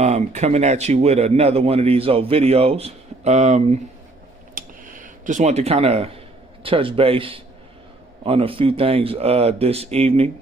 Coming at you with another one of these old videos. Just want to kind of touch base on a few things this evening.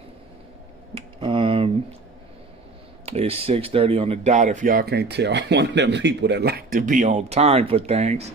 It's 6:30 on the dot. If y'all can't tell, I'm one of them people that like to be on time for things.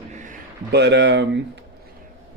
But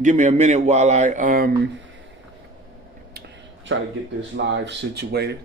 give me a minute while I try to get this live situated.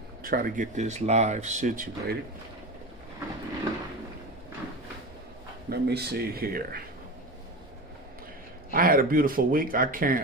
Let me see here. I had a beautiful week. I can't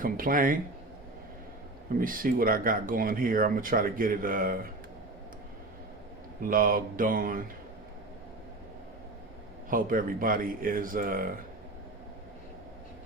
complain. Let me see what I got going here. I'm gonna try to get it logged on. Hope everybody is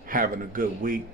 having a good week.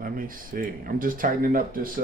Let me see. I'm just tightening up this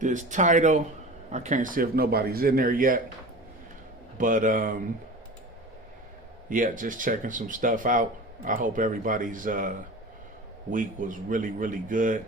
this title. I can't see if nobody's in there yet, but yeah, just checking some stuff out. I hope everybody's week was really, really good.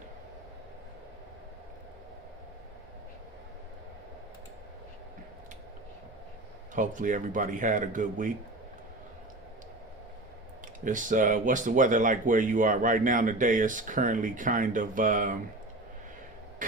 Hopefully everybody had a good week. It's what's the weather like where you are right now? Today it's currently kind of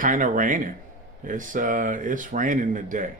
raining. It's raining today.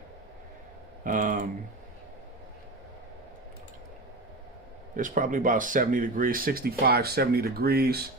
It's probably about 70 degrees, 65, 70 degrees.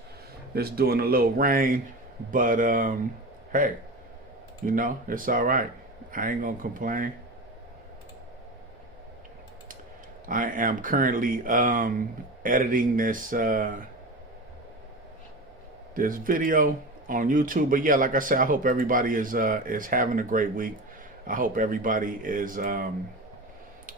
It's doing a little rain, but hey, you know, it's all right. I ain't gonna complain. I am currently editing this this video on YouTube. But yeah, like I said, I hope everybody is having a great week. I hope everybody is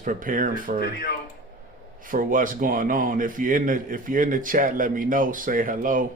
preparing for what's going on. If you're in the chat, let me know. Say hello.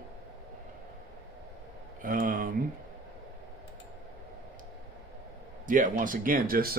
Yeah, once again, just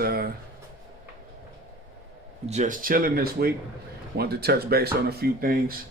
chilling this week. Want to touch base on a few things.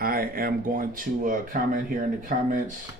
I am going to comment here in the comments.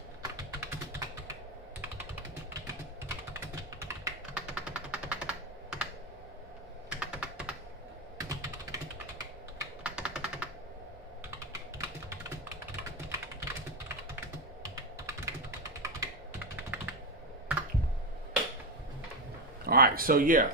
All right, so yeah,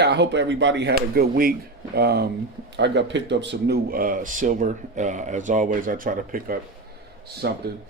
I hope everybody had a good week. I picked up some new silver. As always, I try to pick up something.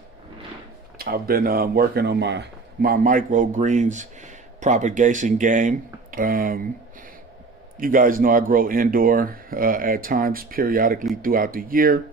I've been working on my microgreens propagation game. You guys know I grow indoor at times, periodically throughout the year.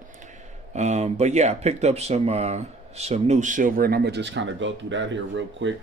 But yeah, I picked up some new silver, and I'm gonna just kind of go through that here real quick.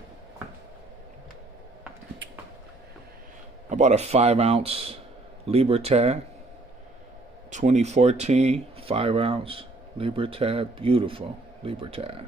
I bought a 5-ounce Libertad 2014 5-ounce Libertad, beautiful Libertad.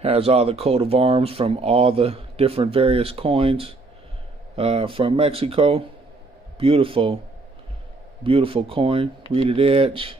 Has all the coat of arms from all the different various coins from Mexico. Beautiful coin, reeded edge.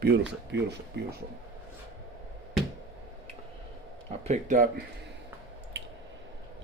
Beautiful. I picked up,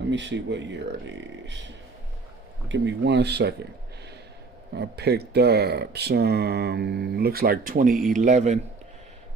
let me see what year it is. Give me 1 second. I picked up some, looks like 2011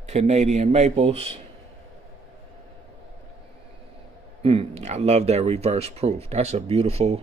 Canadian maples. I love that reverse proof. That's a beautiful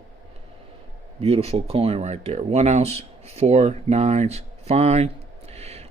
coin right there. 1 ounce, 4 nines, fine.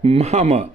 Mama,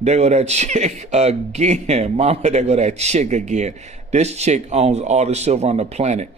there go that chick again. There go that chick again. This chick owns all the silver on the planet.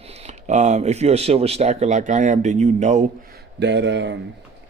If you're a silver stacker like I am, then you know that,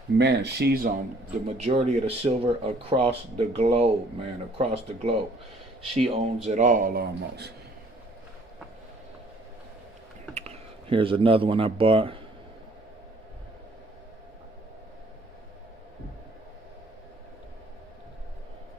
man, she's on the majority of the silver across the globe, man, across the globe. She owns it all almost. Here's another one I bought.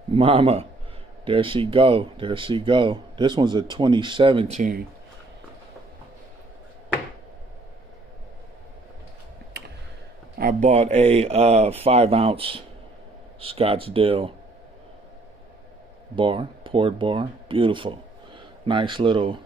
Mama, there she go. This one's a 2017. I bought a 5-ounce Scottsdale bar, port bar. Beautiful. Nice little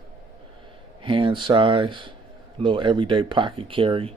hand size, little everyday pocket carry.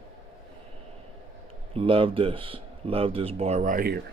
Love this. Love this bar right here.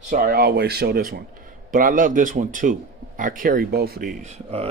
Sorry, I always show this one. But I love this one too. I carry both of these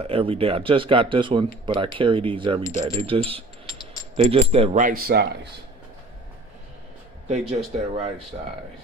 every day. I just got this one, but I carry these every day. They just that right size. They just that right size.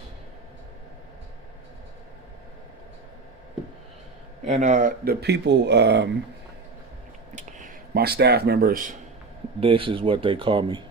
And the people, my staff members, this is what they call me.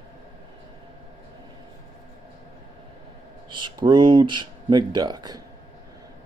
Scrooge McDuck.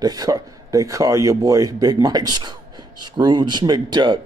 They call your boy Big Mike Scrooge McDuck.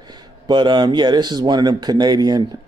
But yeah, this is one of them Canadian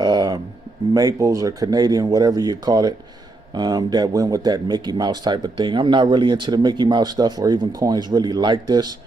maples or Canadian whatever you call it that went with that Mickey Mouse type of thing. I'm not really into the Mickey Mouse stuff or even coins really like this.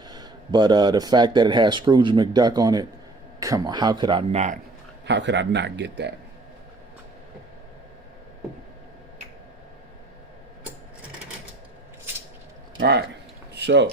But the fact that it has Scrooge McDuck on it, come on, how could I not? How could I not get that? All right, so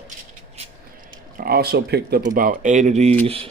I also picked up about 8 of these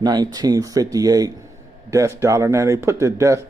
1958 death dollar. Now they put the death,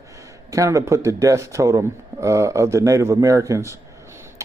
Canada put the death totem of the Native Americans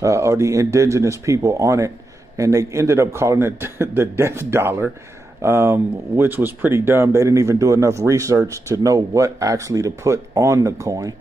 or the indigenous people on it, and they ended up calling it the death dollar, which was pretty dumb. They didn't even do enough research to know what actually to put on the coin.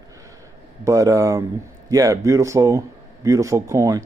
But yeah, beautiful, beautiful coin.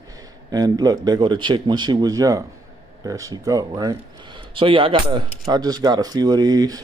And look, there go the chick when she was young. There she go, right? So yeah, I just got a few of these.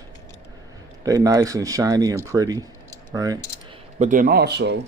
They nice and shiny and pretty, right? But then also,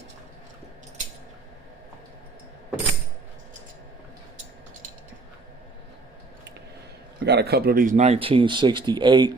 I got a couple of these 1968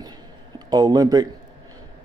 Olympic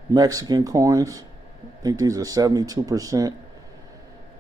Mexican coins. I think these are 72%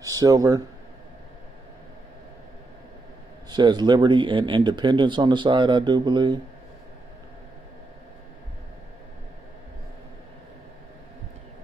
silver. Says Liberty and Independence on the side, I do believe.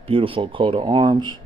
Beautiful coat of arms.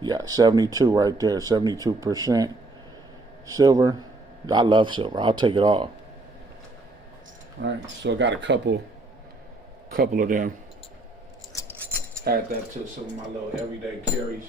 Yeah, 72 right there, 72% silver. I love silver. I'll take it all. All right, so I got a couple of them. Add that to some of my little everyday carries.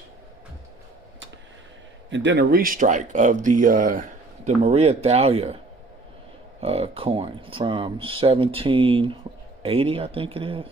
And then a restrike of the Maria Thalia coin from 1780, I think it is.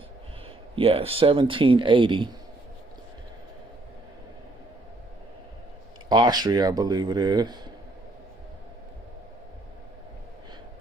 Yeah, 1780. Austria, I believe it is.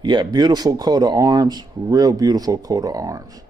Yeah, beautiful coat of arms. Real beautiful coat of arms.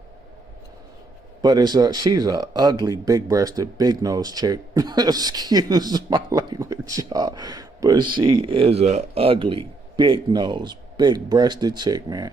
But she's a ugly, big-breasted, big-nosed chick. Excuse my language, y'all. But she is a ugly, big-nosed, big-breasted chick, man.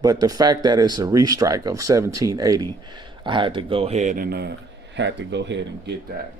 But the fact that it's a restrike of 1780, I had to go ahead and get that.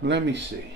Let me see.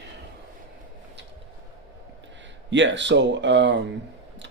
Yeah, so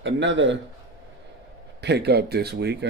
another pickup this week.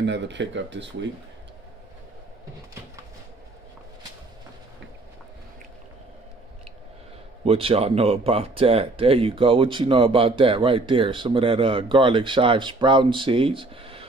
What y'all know about that? There you go. What you know about that right there? Some of that garlic chive sprouting seeds,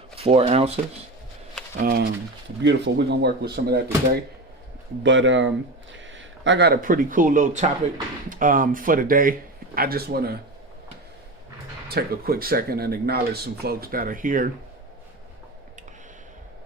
4 ounces. Beautiful. We're gonna work with some of that today. But I got a pretty cool little topic for today. I just want to take a quick second and acknowledge some folks that are here.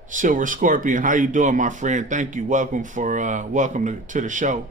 Silver Scorpion, how you doing, my friend? Thank you. Welcome to the show.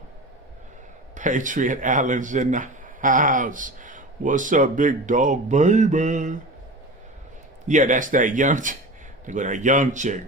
Patriot Allen's in the house. What's up, big dog, baby? Yeah, that's that young. They got that young chick.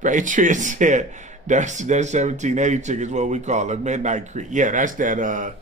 Patriot said that 1780 chick is what we call a midnight creep. Yeah, that's that.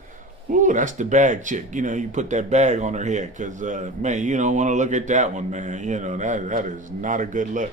That's the bag chick. You know, you put that bag on her head because, man, you don't want to look at that one, man. You know, that is not a good look.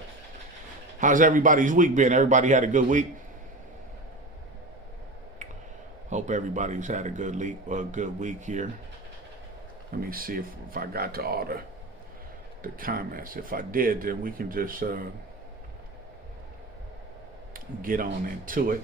How's everybody's week been? Everybody had a good week? Hope everybody's had a good week here. Let me see if I got to all the comments. If I did, then we can just get on into it.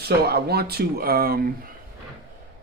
So I want to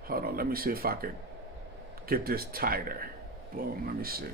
hold on. Let me see if I could get this tighter. Boom. Let me see.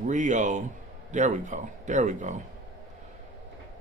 Rio. There we go. There we go.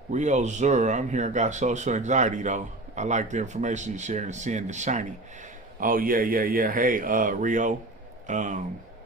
Rio Zur. I'm here. Got social anxiety though. I like the information you share and seeing the shiny. Oh yeah. Hey, Rio.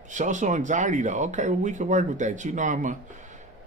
Social anxiety though. Okay, well we can work with that. You know,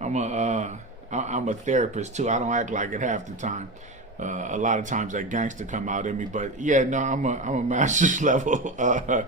I'm a therapist too. I don't act like it half the time. A lot of times that gangster come out in me, but yeah, no, I'm a master's level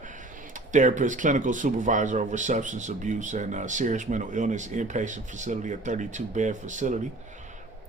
therapist, clinical supervisor over substance abuse and serious mental illness inpatient facility, a 32-bed facility.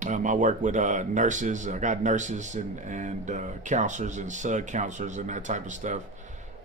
I work with nurses. I got nurses and counselors and sub-counselors and that type of stuff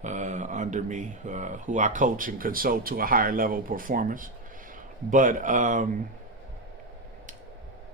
under me, who I coach and consult to a higher level of performance. But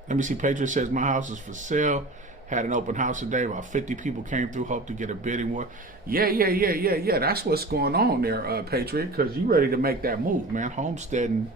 let me see. Patriot says, my house is for sale. Had an open house today. About 50 people came through. Hope to get a bidding war. Yeah. That's what's going on there, Patriot, because you ready to make that move, man. Homesteading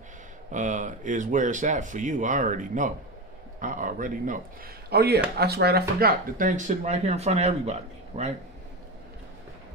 is where it's at for you. I already know. Oh, yeah, that's right. I forgot. The thing's sitting right here in front of everybody, right?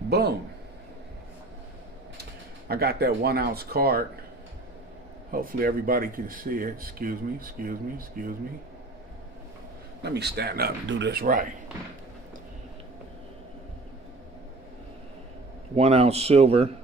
Boom. I got that 1 ounce card. Hopefully everybody can see it. Excuse me. Let me stand up and do this right. 1 ounce silver.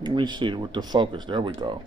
Let me see with the focus. There we go.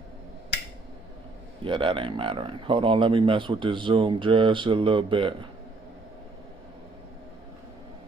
Yeah, that ain't mattering. Hold on, let me mess with this zoom just a little bit.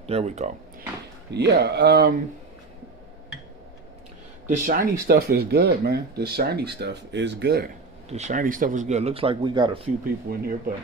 There we go. Yeah, the shiny stuff is good, man. The shiny stuff is good. Looks like we got a few people in here, but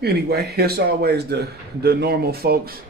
anyway, it's always the normal folks.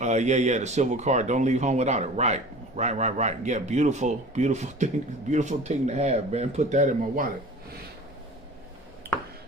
Yeah, the silver card. Don't leave home without it. Right. Yeah, beautiful thing to have, man. Put that in my wallet.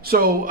So,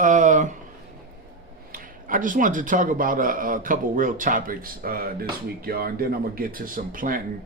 I just wanted to talk about a couple real topics this week, y'all, and then I'm gonna get to some planting.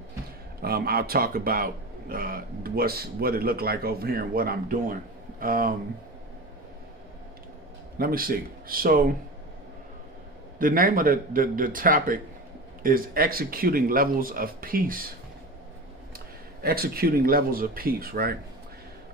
I'll talk about what it looked like over here and what I'm doing. Let me see. So, the name of the topic is executing levels of peace. Executing levels of peace, right?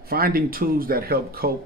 Finding tools that help cope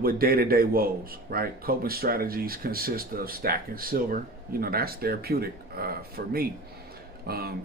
with day-to-day woes, right? Coping strategies consist of stacking silver. You know, that's therapeutic for me.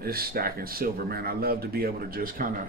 It's stacking silver, man. I love to be able to just kind of,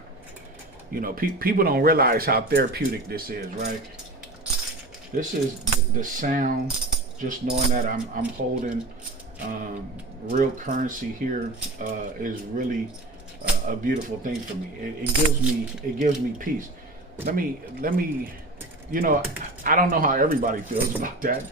you know, people don't realize how therapeutic this is, right? This is the sound, just knowing that I'm holding real currency here is really a beautiful thing for me. It gives me peace. Let me, you know, I don't know how everybody feels about that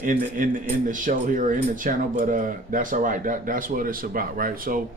in the show here or in the channel, but that's all right. That's what it's about, right? So,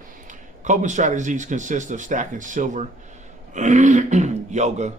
coping strategies consist of stacking silver, yoga,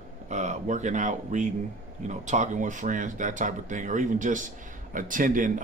working out, reading, you know, talking with friends, that type of thing, or even just attending,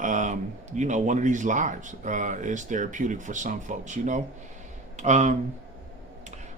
you know, one of these lives is therapeutic for some folks, you know.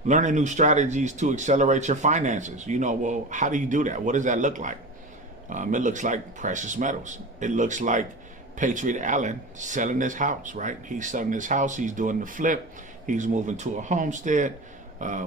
Learning new strategies to accelerate your finances. You know, well, how do you do that? What does that look like? It looks like precious metals. It looks like Patriot Allen selling his house, right? He's selling his house. He's doing the flip. He's moving to a homestead,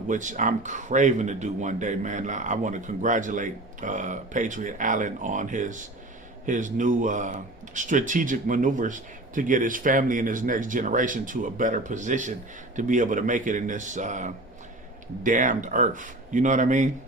which I'm craving to do one day, man. I want to congratulate Patriot Allen on his new strategic maneuvers to get his family and his next generation to a better position to be able to make it in this damned earth. You know what I mean?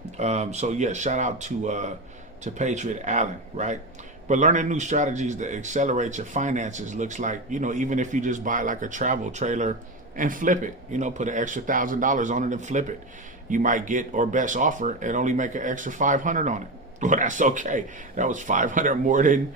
So yeah, shout out to Patriot Allen, right? But learning new strategies to accelerate your finances looks like, you know, even if you just buy like a travel trailer and flip it, you know, put an extra $1,000 on it and flip it. You might get or best offer and only make an extra $500 on it. Well, that's okay. That was $500 more than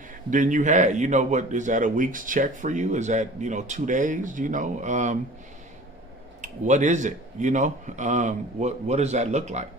you had. You know what? Is that a week's check for you? Is that, you know, 2 days? You know, what is it? You know, what does that look like?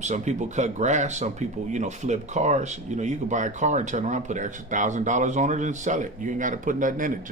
Some people cut grass. Some people, flip cars. You can buy a car and turn around, put an extra $1,000 on it and sell it. You ain't got to put nothing in it.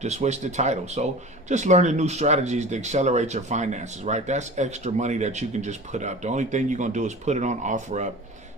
Just switch the title. So just learning new strategies to accelerate your finances, right? That's extra money that you can just put up. The only thing you're going to do is put it on OfferUp,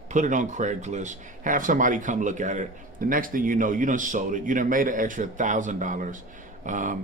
put it on Craigslist, have somebody come look at it. The next thing you know, you done sold it. You done made an extra $1,000.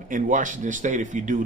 In Washington State, if you do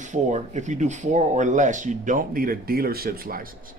four or less, you don't need a dealership's license.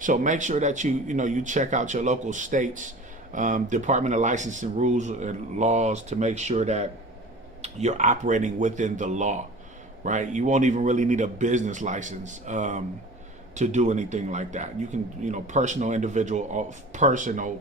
So make sure that you check out your local state's Department of Licensing rules and laws to make sure that you're operating within the law, right? You won't even really need a business license to do anything like that. You can, personal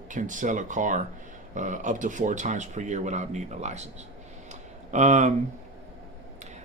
can sell a car up to 4 times per year without needing a license. So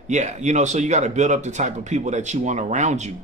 you got to build up the type of people that you want around you.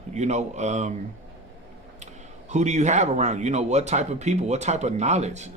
Who do you have around you? What type of people, what type of knowledge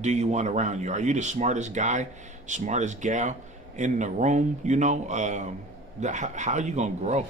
do you want around you? Are you the smartest guy, smartest gal in the room? How are you gonna grow?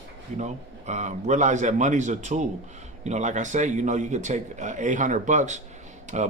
Realize that money's a tool. Like I say, you could take $800,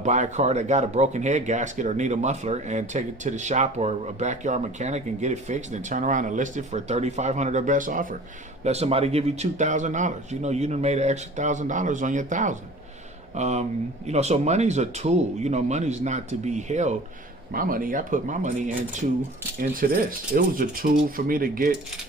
buy a car that got a broken head gasket or need a muffler, and take it to the shop or a backyard mechanic and get it fixed, and turn around and list it for $3,500, their best offer. Let somebody give you $2,000. You done made an extra $1,000 on your $1,000. So money's a tool. Money's not to be held. My money, I put my money into this. It was a tool for me to get,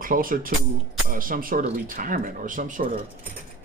closer to some sort of retirement or some sort of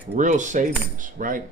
real savings, right?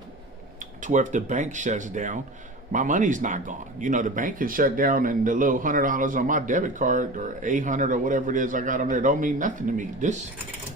To where if the bank shuts down, my money's not gone. The bank can shut down, and the little $100 on my debit card or $800 or whatever it is I got on there don't mean nothing to me.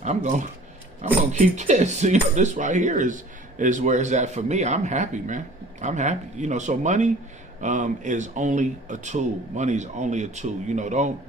I'm gonna keep this. This right here is where it's at for me. I'm happy, man. I'm happy. So money is only a tool. Money's only a tool.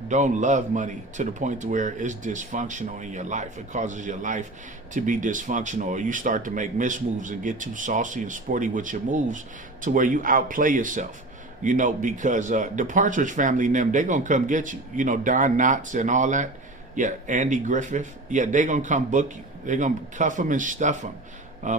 Don't love money to the point to where it's dysfunctional in your life. It causes your life to be dysfunctional, or you start to make mismoves and get too saucy and sporty with your moves to where you outplay yourself. Because the Partridge Family and them, they gonna come get you. Don Knotts and all that. Yeah, Andy Griffith. Yeah, they gonna come book you. They gonna cuff them and stuff them.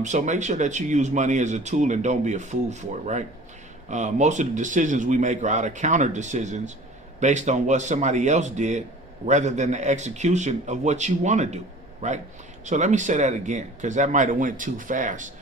So make sure that you use money as a tool and don't be a fool for it, right? Most of the decisions we make are out of counter decisions based on what somebody else did rather than the execution of what you want to do, right? So let me say that again, because that might have went too fast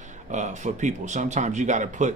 for people. Sometimes you got to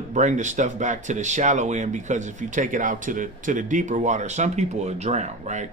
bring the stuff back to the shallow end, because if you take it out to the deeper water, some people will drown, right?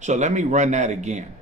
So let me run that again.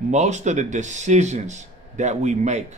Most of the decisions that we make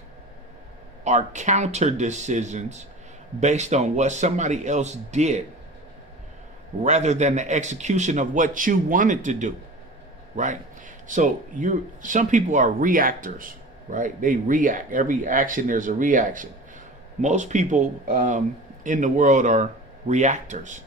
are counter decisions based on what somebody else did rather than the execution of what you wanted to do, right? So some people are reactors, right? They react. Every action, there's a reaction. Most people in the world are reactors,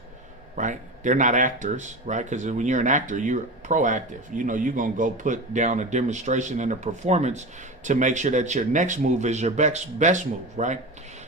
right? They're not actors, right? Because when you're an actor, you're proactive. You're going to go put down a demonstration and a performance to make sure that your next move is your best move, right?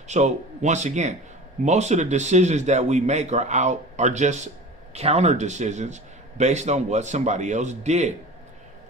So once again, most of the decisions that we make are just counter decisions based on what somebody else did,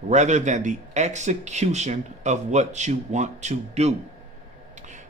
rather than the execution of what you want to do.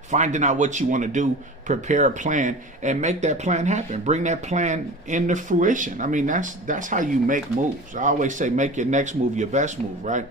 Finding out what you want to do, prepare a plan, and make that plan happen. Bring that plan into fruition. I mean, that's how you make moves. I always say, make your next move your best move, right?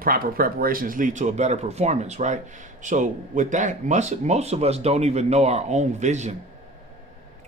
Proper preparations lead to a better performance, right? So with that, most of us don't even know our own vision,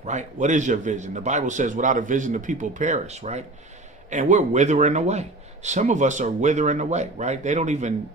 right? What is your vision? The Bible says, without a vision, the people perish, right? And we're withering away. Some of us are withering away, right? They don't even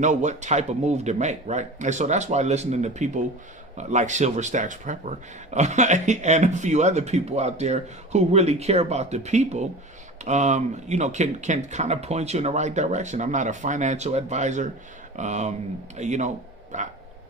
know what type of move to make, right? And so that's why listening to people like Silver Stacks Prepper and a few other people out there who really care about the people, can kind of point you in the right direction. I'm not a financial advisor. I'm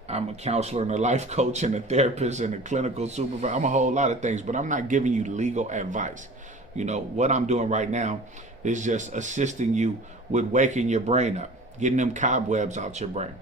a counselor and a life coach and a therapist and a clinical supervisor. I'm a whole lot of things, but I'm not giving you legal advice. What I'm doing right now is just assisting you with waking your brain up, getting them cobwebs out your brain,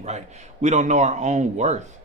right? We don't know our own worth.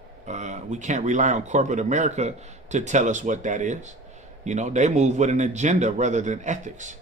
We can't rely on corporate America to tell us what that is. They move with an agenda rather than ethics.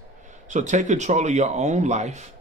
So take control of your own life,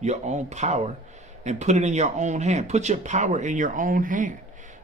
your own power, and put it in your own hand. Put your power in your own hand.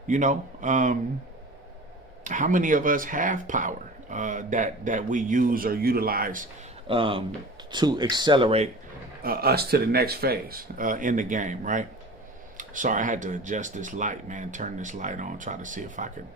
You know, how many of us have power that we use or utilize to accelerate us to the next phase in the game, right? Sorry, I had to adjust this light, man. Turn this light on. Try to see if I could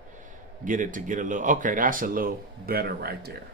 get it to get a little. Okay, that's a little better right there.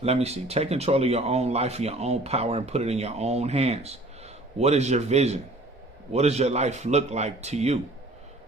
Let me see. Take control of your own life, your own power, and put it in your own hands. What is your vision? What does your life look like to you?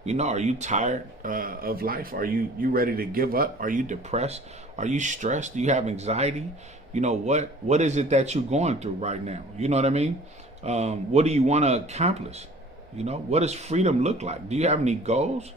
You know, are you tired of life? Are you ready to give up? Are you depressed? Are you stressed? Do you have anxiety? You know, what is it that you're going through right now? You know what I mean? What do you want to accomplish? You know, what does freedom look like? Do you have any goals?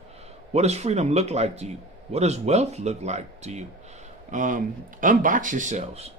What does freedom look like to you? What does wealth look like to you? Unbox yourselves.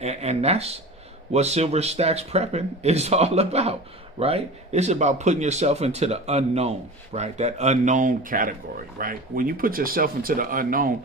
And that's what Silver Stacks Prepping is all about, right? It's about putting yourself into the unknown, right? That unknown category, right? When you put yourself into the unknown,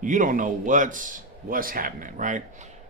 you don't know what's happening, right?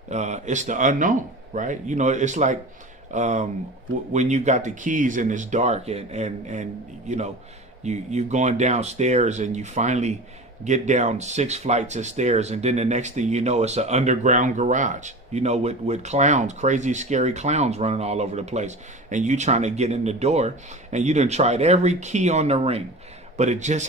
It's the unknown, right? You know, it's like when you got the keys and it's dark and you know, you going downstairs and you finally get down 6 flights of stairs, and then the next thing you know, it's an underground garage, you know, with clowns, crazy, scary clowns running all over the place, and you trying to get in the door, and you done tried every key on the ring, but it just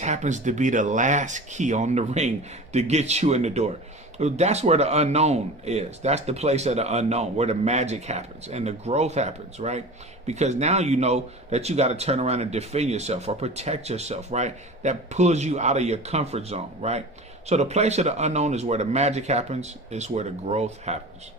happens to be the last key on the ring to get you in the door. That's where the unknown is. That's the place of the unknown, where the magic happens and the growth happens, right? Because now you know that you got to turn around and defend yourself or protect yourself, right? That pulls you out of your comfort zone, right? So the place of the unknown is where the magic happens. It's where the growth happens.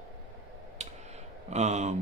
Let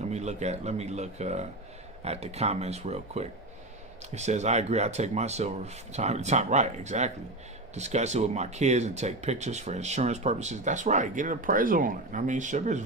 me look at the comments real quick. It says, I agree. I take my silver time to time. Right, exactly. Discuss it with my kids and take pictures for insurance purposes. That's right. Get an appraisal on it. I mean, sugar is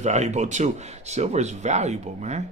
valuable too. Silver is valuable, man.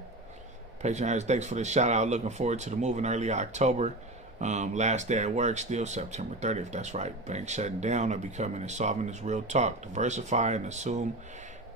Patreon, thanks for the shout out. Looking forward to the move in early October. Last day at work, still September 30th. That's right. Bank shutting down or becoming insolvent is real talk. Diversify and assume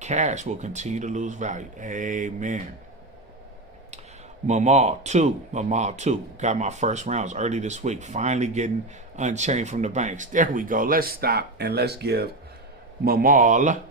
cash will continue to lose value. Amen. Mamal 2 got my first rounds early this week, finally getting unchained from the banks. There we go. Let's stop and let's give Mamal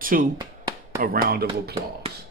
2 a round of applause.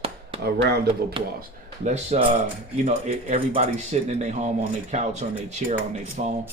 Let's everybody's sitting in their home, on their couch, on their chair, on their phone.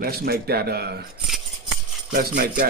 Let's make that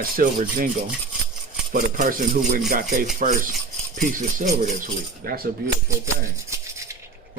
silver jingle for the person who went and got their first piece of silver this week. That's a beautiful thing,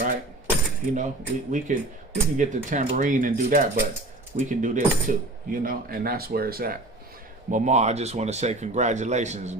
right? You know, we can get the tambourine and do that, but we can do this too, you know, and that's where it's at. Mama, I just want to say congratulations.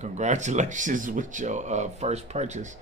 Congratulations with your first purchase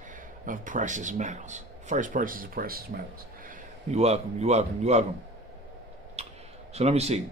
of precious metals. You're welcome. So let me see.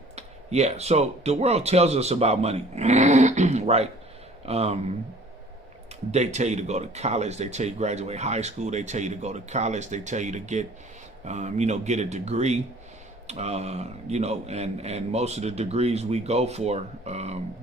Yeah, so the world tells us about money, right? They tell you to go to college. They tell you to graduate high school. They tell you to go to college. They tell you to get a degree. And most of the degrees we go for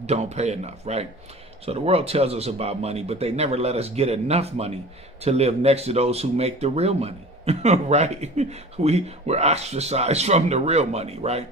don't pay enough, right? So the world tells us about money, but they never let us get enough money to live next to those who make the real money, right? We're ostracized from the real money, right?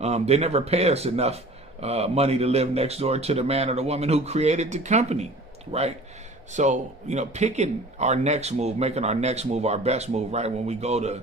They never pay us enough money to live next door to the man or the woman who created the company, right? So, picking our next move, making our next move our best move, right? When we go to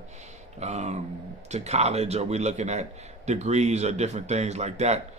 college or we're looking at degrees or different things like that,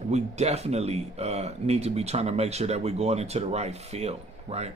we definitely need to be trying to make sure that we're going into the right field, right?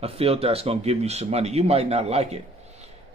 A field that's going to give you some money. You might not like it,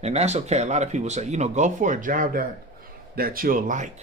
and that's okay. A lot of people say, go for a job that you'll like.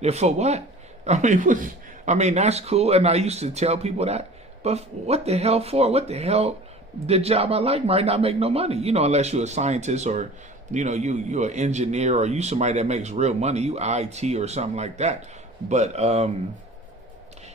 Yeah, for what? I mean, that's cool, and I used to tell people that. But what the hell for? What the hell? The job I like might not make no money, unless you're a scientist or, you're an engineer or you somebody that makes real money, you IT or something like that. But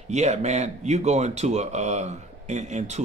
yeah, man, you go into a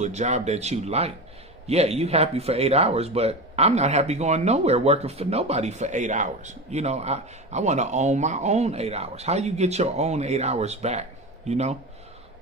job that you like. Yeah, you happy for 8 hours, but I'm not happy going nowhere working for nobody for 8 hours. I want to own my own 8 hours. How you get your own 8 hours back?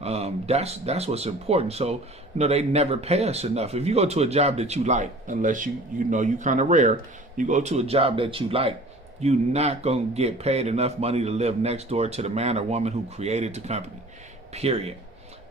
That's what's important. So they never pay us enough. If you go to a job that you like, unless you kind of rare, you go to a job that you like, you're not gonna get paid enough money to live next door to the man or woman who created the company. Period.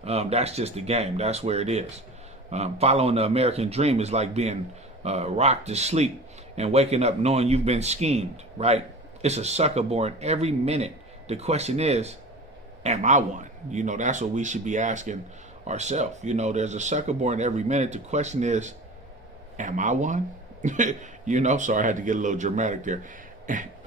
That's just the game. That's where it is. Following the American dream is like being rocked to sleep and waking up knowing you've been schemed. Right? It's a sucker born every minute. The question is, am I one? That's what we should be asking ourselves. There's a sucker born every minute. The question is, am I one? Sorry, I had to get a little dramatic there.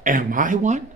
Am I one?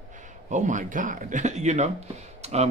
Oh my God.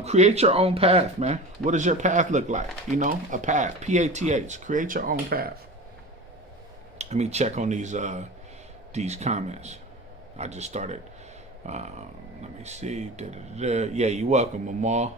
Create your own path, man. What does your path look like? A path. P-A-T-H. Create your own path. Let me check on these comments. I just started. Let me see. Yeah, you're welcome, Mama.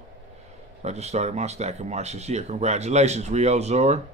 I just started my stack of March this year. Congratulations, Rio Zor.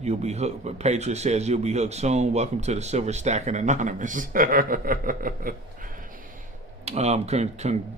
You'll be hooked. But Patriot says you'll be hooked soon. Welcome to the Silver Stacking Anonymous.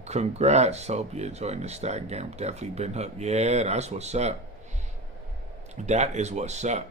Congrats. Hope you're enjoying the stack game. Definitely been hooked. Yeah, that's what's up. That is what's up.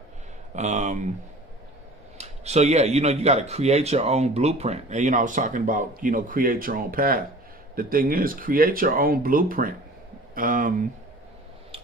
So yeah, you got to create your own blueprint. And I was talking about create your own path. The thing is, create your own blueprint.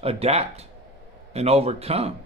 Adapt and overcome.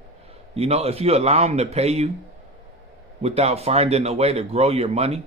If you allow them to pay you without finding a way to grow your money,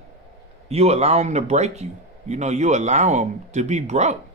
you allow them to break you. You allow them to be broke.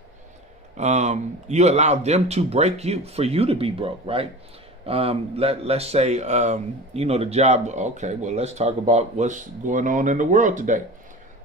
You allow them to break you for you to be broke, right? Let's say, the job. Okay, well, let's talk about what's going on in the world today.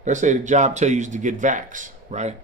Let's say the job tells you to get vaxxed, right?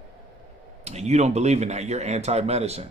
And you don't believe in that. You're anti-medicine.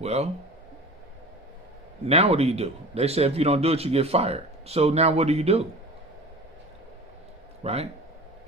Well, now what do? They say if you don't do it, you get fired. So now what do? Right?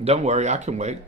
Don't worry, I can wait.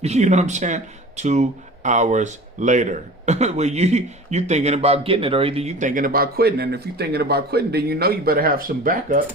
You know what I'm saying? 2 hours later. Well, you thinking about getting it, or either you thinking about quitting. And if you're thinking about quitting, then you better have some backup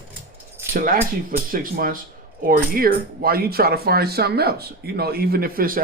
to last you for 6 months or a year while you try to find something else. Even if it's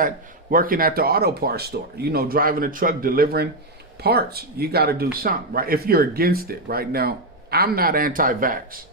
working at the auto parts store, driving a truck, delivering parts, you got to do something, right? If you're against it. Right now, I'm not anti-vax.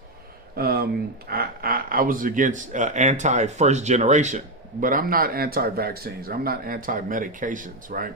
I was against anti-first generation, but I'm not anti-vaccines. I'm not anti-medications, right?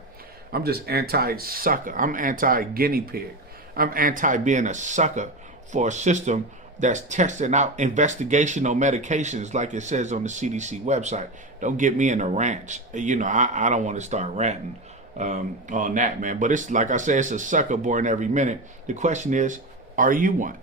I'm just anti-sucker. I'm anti-guinea pig. I'm anti-being a sucker for a system that's testing out investigational medications like it says on the CDC website. Don't get me in a rant. I don't want to start ranting on that, man. But it's like I say, it's a sucker born every minute. The question is, are you one?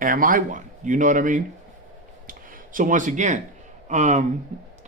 Am I one? You know what I mean? So once again,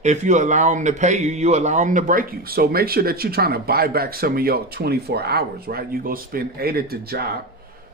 if you allow them to pay you, you allow them to break you. So make sure that you're trying to buy back some of your 24 hours, right? You go spend 8 at the job.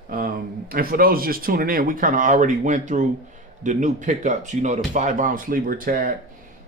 And for those just tuning in, we kind of already went through the new pickups, the 5-ounce Libertad,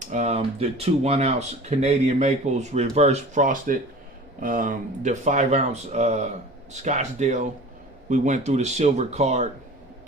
the 2 1-ounce Canadian Maples reverse frosted, the 5-ounce Scottsdale. We went through the silver card,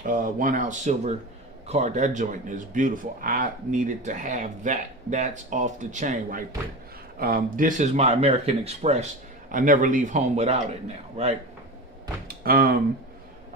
1-ounce silver card. That joint is beautiful. I needed to have that. That's off the chain right there. This is my American Express. I never leave home without it now, right?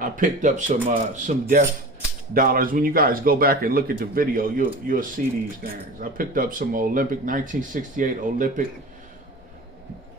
I picked up some death dollars. When you guys go back and look at the video, you'll see these things. I picked up some Olympic 1968 Olympic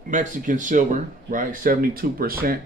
Mexican silver, right? 72%.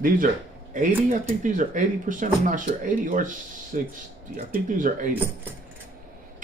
These are 80. I think these are 80%. I'm not sure, 80 or 60. I think these are 80.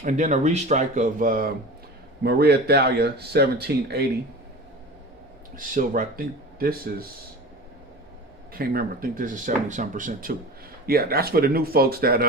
And then a restrike of Maria Thalia 1780 silver. I think this is. Can't remember. I think this is 70-some% too. Yeah, that's for the new folks that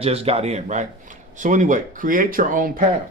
just got in, right? So anyway, create your own path,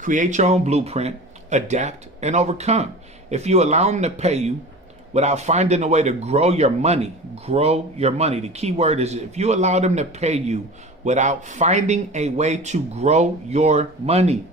create your own blueprint, adapt and overcome. If you allow them to pay you without finding a way to grow your money. The key word is if you allow them to pay you without finding a way to grow your money,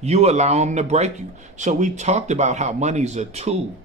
you allow them to break you. So we talked about how money's a tool.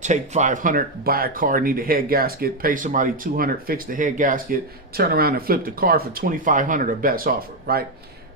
Take $500, buy a car, need a head gasket, pay somebody $200, fix the head gasket, turn around and flip the car for $2,500 or best offer, right?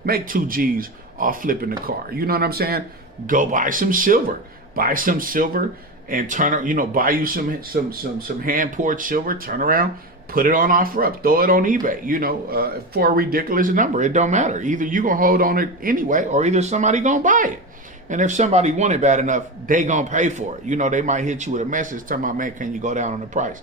Make 2 G's off flipping the car. You know what I'm saying? Go buy some silver. Buy some silver and buy you some hand poured silver, turn around, put it on OfferUp, throw it on eBay, for a ridiculous number. It don't matter. Either you gonna hold on it anyway, or either somebody gonna buy it. And if somebody want it bad enough, they gonna pay for it. They might hit you with a message telling my man, can you go down on the price?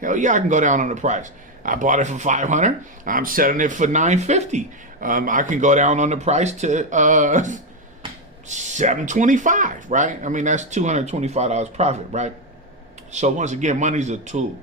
Hell yeah, I can go down on the price. I bought it for $500. I'm selling it for $950. I can go down on the price to $725, right? I mean, that's $225 profit, right? So once again, money's a tool,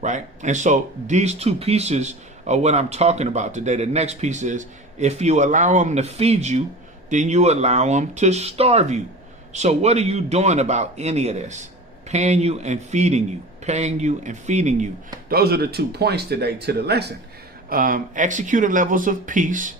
right? And so these two pieces are what I'm talking about today. The next piece is, if you allow them to feed you, then you allow them to starve you. So what are you doing about any of this? Paying you and feeding you. Paying you and feeding you. Those are the 2 points today to the lesson. Executing levels of peace.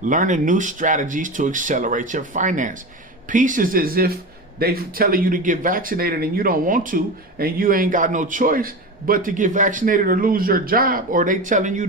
Learning new strategies to accelerate your finance. Peace is as if they telling you to get vaccinated and you don't want to, and you ain't got no choice but to get vaccinated or lose your job, or they telling you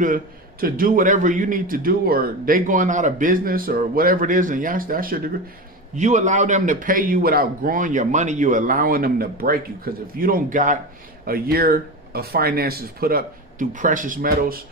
to do whatever you need to do, or they going out of business or whatever it is, and yes, that's your degree. You allow them to pay you without growing your money. You're allowing them to break you, because if you don't got a year of finances put up through precious metals,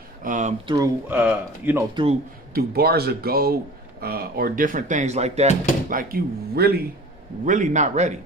through bars of gold, or different things like that, like, you really not ready.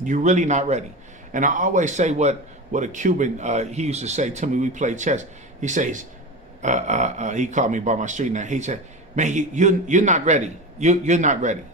You're really not ready. And I always say what a Cuban, he used to say to me, we played chess. He says, he called me by my street name. He said, man, you're not ready. You're not ready.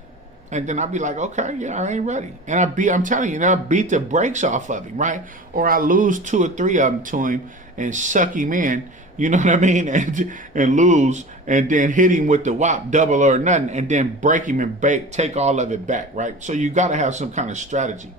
And then I'd be like, okay, yeah, I ain't ready. And I'm telling you, I beat the brakes off of him, right? Or I lose 2 or 3 of them to him and suck him in, you know what I mean? And lose, and then hit him with the whop, double or nothing, and then break him and take all of it back, right? So you got to have some kind of strategy.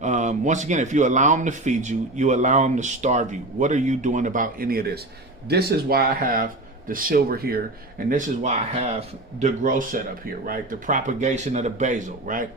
Once again, if you allow them to feed you, you allow them to starve you. What are you doing about any of this? This is why I have the silver here, and this is why I have the grow setup here, right? The propagation of the basil, right?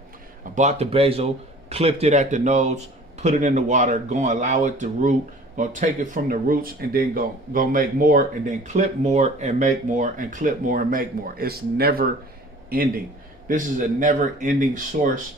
I bought the basil, clipped it at the nodes, put it in the water, gonna allow it to root, gonna take it from the roots, and then go make more, and then clip more and make more, and clip more and make more. It's never ending. This is a never ending source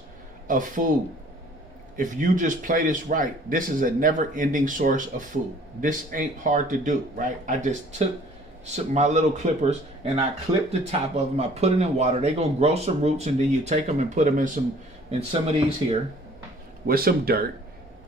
of food. If you just play this right, this is a never ending source of food. This ain't hard to do, right? I just took my little clippers and I clipped the top of them. I put it in water. They gonna grow some roots, and then you take them and put them in some of these here with some dirt,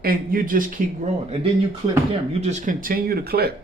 and you just keep growing. And then you clip them. You just continue to clip.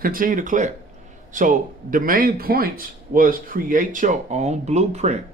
Continue to clip. So the main point was create your own blueprint.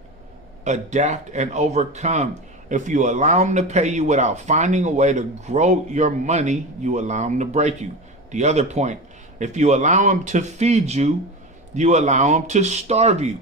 Adapt and overcome. If you allow them to pay you without finding a way to grow your money, you allow them to break you. The other point, if you allow them to feed you, you allow them to starve you.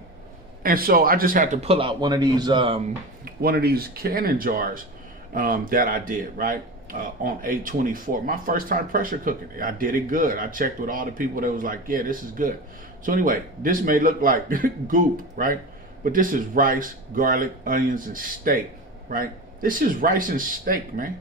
And so I just had to pull out one of these canning jars that I did, right, on 8/24. My first time pressure cooking. I did it good. I checked with all the people that was like, yeah, this is good. So anyway, this may look like goop, right? But this is rice, garlic, onions, and steak, right? This is rice and steak, man.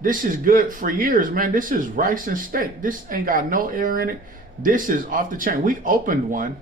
This is good for years, man. This is rice and steak. This ain't got no air in it. This is off the chain. We opened one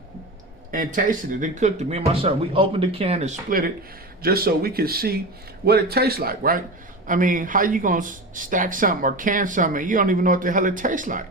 and tasted it and cooked it. Me and my son, we opened the can and split it just so we could see what it tastes like, right? I mean, how you gonna stack something or can something and you don't even know what the hell it tastes like?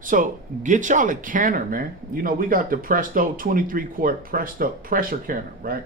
So get y'all a canner, man. You know, we got the Presto 23-quart Presto pressure canner, right?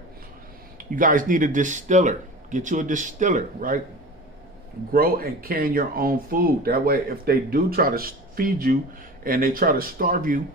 You guys need a distiller. Get you a distiller, right? Grow and can your own food. That way, if they do try to feed you and they try to starve you,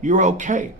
you're okay.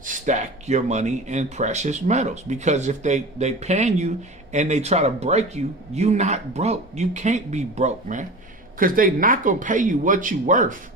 Stack your money in precious metals, because if they pan you and they try to break you, you not broke. You can't be broke, man, because they not gonna pay you what you worth.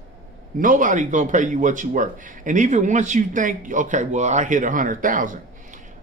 Nobody gonna pay you what you worth. And even once you think, okay, well, I hit 100,000.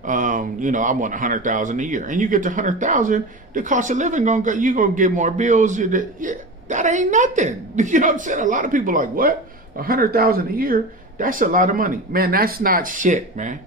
I want 100,000 a year, and you get to 100,000, the cost of living you gonna get more bills. That ain't nothing. You know what I'm saying? A lot of people are like, what? 100,000 a year? That's a lot of money, man. That's not shit, man.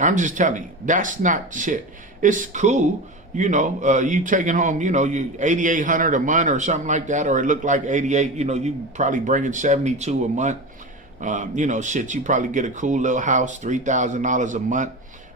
I'm just telling you, that's not shit. It's cool, you taking home, you 8,800 a month or something like that, or it looked like 88. You probably bringing 72 a month. You probably get a cool little house, $3,000 a month.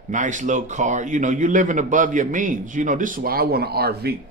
Nice little car. You're living above your means. This is why I want an RV.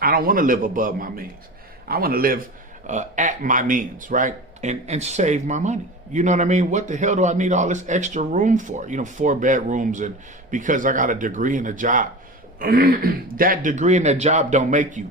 I don't want to live above my means. I want to live at my means, right? And save my money. You know what I mean? What the hell do I need all this extra room for? 4 bedrooms, and because I got a degree in a job. That degree in that job don't make you.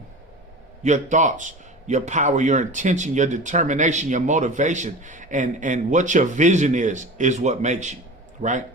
Your thoughts, your power, your intention, your determination, your motivation, and what your vision is what makes you, right?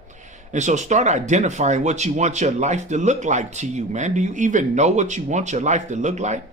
And so start identifying what you want your life to look like to you, man. Do you even know what you want your life to look like?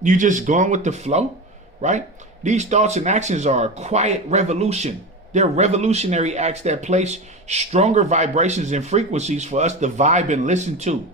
You just going with the flow, right? These thoughts and actions are a quiet revolution. They're revolutionary acts that place stronger vibrations and frequencies for us to vibe and listen to.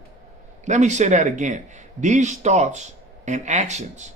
Let me say that again. These thoughts and actions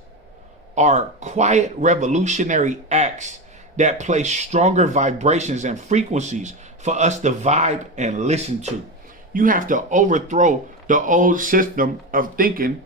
are quiet revolutionary acts that place stronger vibrations and frequencies for us to vibe and listen to. You have to overthrow the old system of thinking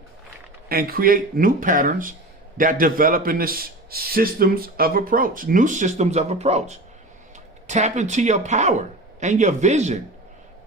and create new patterns that develop in this systems of approach, new systems of approach. Tap into your power and your vision.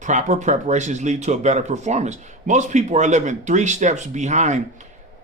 Proper preparations lead to a better performance. Most people are living 3 steps behind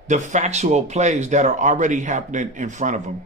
the factual plays that are already happening in front of them.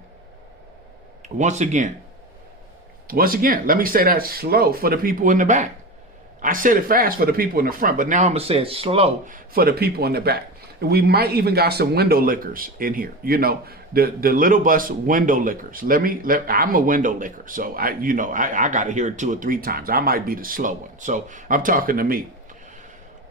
Once again, let me say that slow for the people in the back. I said it fast for the people in the front, but now I'm going to say it slow for the people in the back. We might even got some window lickers in here. The little bus window lickers. I'm a window licker. So I got to hear it 2 or 3 times. I might be the slow one. So I'm talking to me.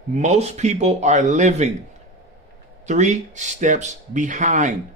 Most people are living 3 steps behind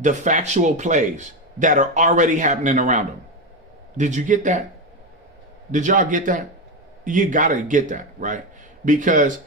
the factual plays that are already happening around them. Did you get that? Did y'all get that? You got to get that, right? Because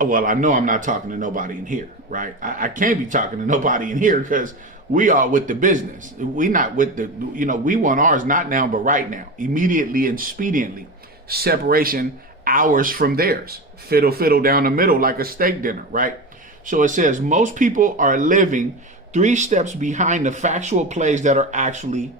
well, I know I'm not talking to nobody in here, right? I can't be talking to nobody in here because we are with the business. We not with the, we want ours not now, but right now, immediately and expediently. Separation hours from theirs. Fiddle down the middle like a steak dinner, right? So it says most people are living 3 steps behind the factual plays that are actually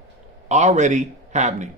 already happening.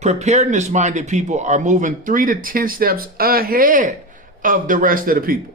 Preparedness-minded people are moving 3 to 10 steps ahead of the rest of the people.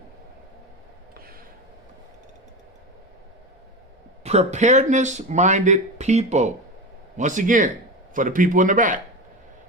Preparedness-minded people, once again, for the people in the back,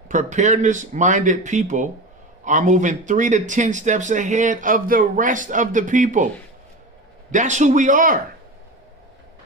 preparedness-minded people are moving 3 to 10 steps ahead of the rest of the people. That's who we are.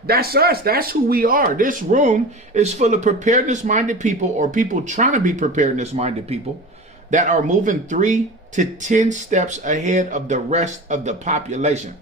That's us. That's who we are. This room is full of preparedness-minded people, or people trying to be preparedness-minded people, that are moving 3 to 10 steps ahead of the rest of the population.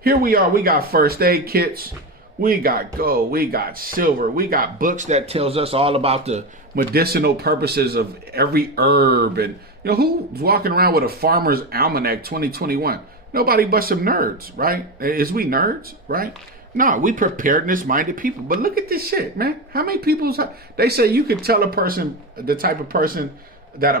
Here we are. We got first aid kits. We got gold. We got silver. We got books that tells us all about the medicinal purposes of every herb. And who's walking around with a Farmer's Almanac 2021? Nobody but some nerds, right? Is we nerds, right? No, we preparedness-minded people. But look at this shit, man. How many people? They say you could tell a person the type of person that a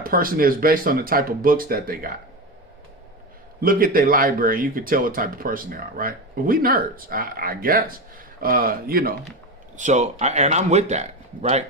person is based on the type of books that they got. Look at their library. You could tell what type of person they are, right? We nerds, I guess. So I'm with that, right?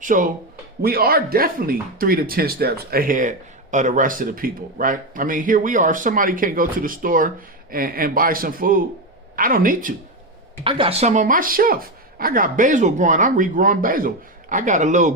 So we are definitely 3 to 10 steps ahead of the rest of the people, right? I mean, here we are. If somebody can't go to the store and buy some food, I don't need to. I got some on my shelf. I got basil growing. I'm regrowing basil. I got a little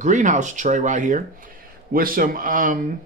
greenhouse tray right here with some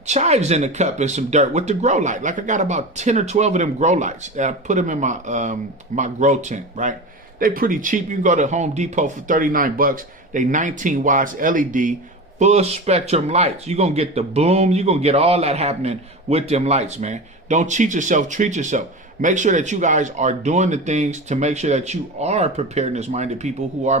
chives in the cup and some dirt with the grow light. Like I got about 10 or 12 of them grow lights. I put them in my grow tent, right? They pretty cheap. You can go to Home Depot for $39. They 19 watts LED, full spectrum lights. You're going to get the bloom. You're going to get all that happening with them lights, man. Don't cheat yourself. Treat yourself. Make sure that you guys are doing the things to make sure that you are preparedness-minded people who are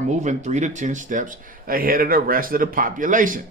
moving 3 to 10 steps ahead of the rest of the population.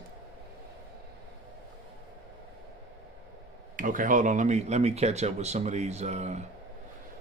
Okay, hold on. Let me catch up with some of these.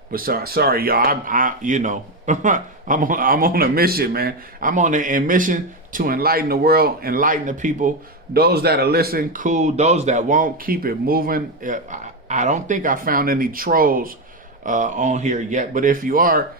But sorry, y'all. I'm on a mission, man. I'm on a mission to enlighten the world, enlighten the people. Those that are listening, cool. Those that won't, keep it moving. I don't think I found any trolls on here yet, but if you are,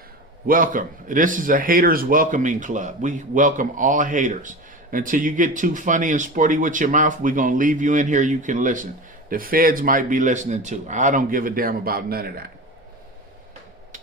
welcome. This is a haters welcoming club. We welcome all haters. Until you get too funny and sporty with your mouth, we're going to leave you in here. You can listen. The feds might be listening too. I don't give a damn about none of that.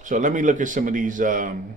So let me look at some of these Patreon.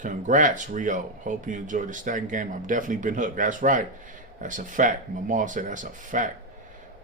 Congrats, Rio. Hope you enjoyed the stacking game. I've definitely been hooked. That's right. That's a fact. My mom said that's a fact.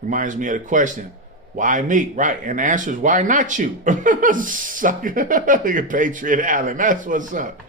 Reminds me of the question, why me? Right. And the answer is, why not you? Sucker. Patriot Allen. That's what's up.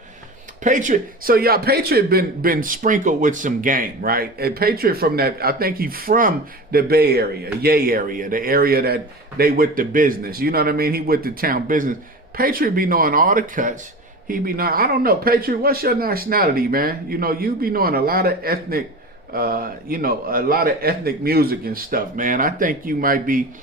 Patriot. So y'all, Patriot been sprinkled with some game, right? And Patriot from that, I think he from the Bay Area, Yay area, the area that they with the business. You know what I mean? He with the town business. Patriot be knowing all the cuts. He be knowing, I don't know, Patriot, what's your nationality, man? You know, you be knowing a lot of ethnic, a lot of ethnic music and stuff, man. I think you might be,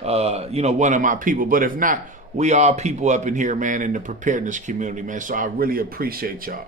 one of my people. But if not, we are people up in here, man, in the preparedness community, man. So I really appreciate y'all.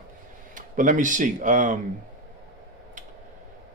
But let me see.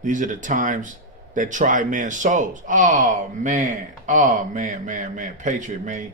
These are the times that try men's souls. Oh, man. Patriot, man.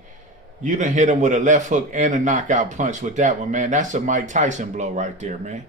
You done hit him with a left hook and a knockout punch with that one, man. That's a Mike Tyson blow right there, man.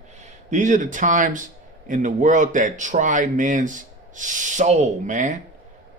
These are the times in the world that try men's soul, man.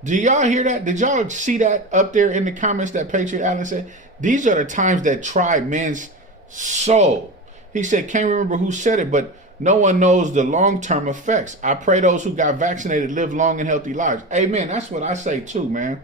Do y'all hear that? Did y'all see that up there in the comments that Patriot Allen said? These are the times that try men's soul. He said, can't remember who said it, but no one knows the long-term effects. I pray those who got vaccinated live long and healthy lives. Amen. That's what I say too, man.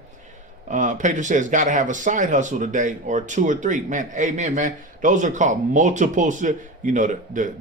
Patriot says, got to have a side hustle today, or 2 or 3. Man, amen, man. Those are called multiple, the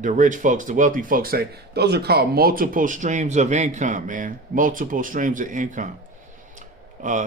rich folks, the wealthy folks say, those are called multiple streams of income, man. Multiple streams of income.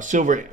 Strive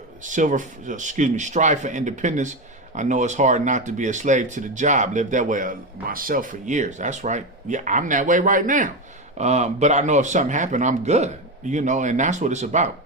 for independence. I know it's hard not to be a slave to the job. Lived that way myself for years. That's right. Yeah, I'm that way right now. But I know if something happened, I'm good, and that's what it's about.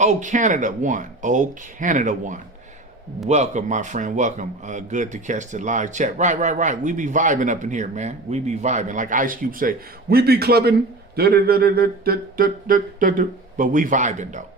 Oh, Canada won. Welcome, my friend. Welcome. Good to catch the live chat. Right. We be vibing up in here, man. We be vibing. Like Ice Cube say, we be clubbing. But we vibing, though.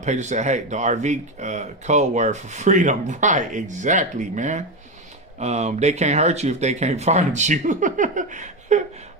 Paige said, hey, the RV code word for freedom. Right, exactly, man. They can't hurt you if they can't find you.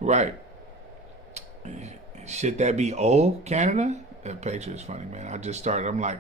Right. Should that be old Canada? That picture is funny, man. I just started. I'm like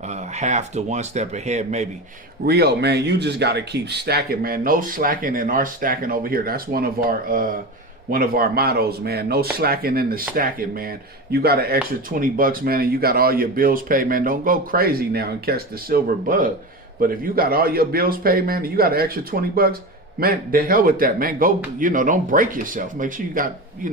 half to one step ahead, maybe. Rio, man, you just got to keep stacking, man. No slacking in our stacking over here. That's one of our mottos, man. No slacking in the stacking, man. You got an extra $20, man, and you got all your bills paid, man. Don't go crazy now and catch the silver bug. But if you got all your bills paid, man, and you got an extra $20, man, the hell with that, man. Go, don't break yourself. Make sure you got,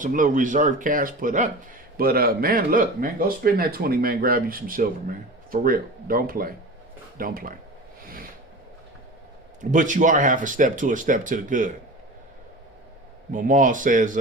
some little reserve cash put up. But, man, look, man, go spend that 20, man. Grab you some silver, man. For real. Don't play. But you are half a step to the good. Mama says,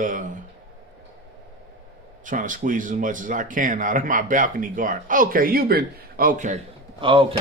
trying to squeeze as much as I can out of my balcony garden. Okay, okay,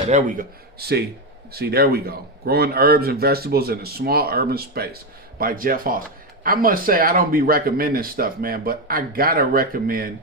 there we go. See, there we go. Growing herbs and vegetables in a small urban space by Jeff Hoss. I must say, I don't be recommending stuff, man, but I gotta recommend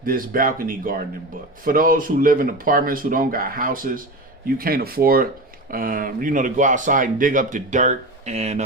this balcony gardening book. For those who live in apartments, who don't got houses, you can't afford, to go outside and dig up the dirt and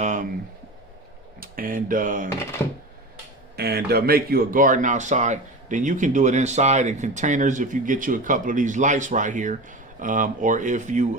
make you a garden outside, then you can do it inside in containers if you get you a couple of these lights right here, or if you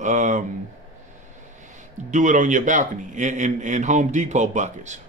do it on your balcony in Home Depot buckets.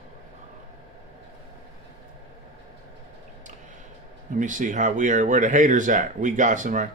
Let me see where the haters at. We got some right.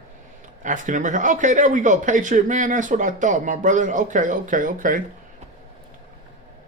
African American. Okay, there we go. Patriot, man. That's what I thought, my brother. Okay.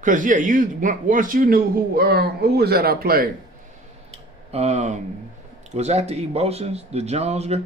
Cause yeah, once you knew who was that I played. Was that the Emotions? The Jones girl?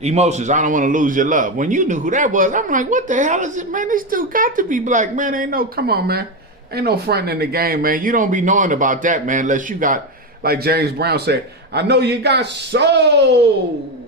Emotions. I don't want to lose your love. When you knew who that was, I'm like, what the hell is it, man? This dude got to be black, man. Come on, man. Ain't no fronting in the game, man. You don't be knowing about that, man, unless you got, like James Brown said, I know you got soul.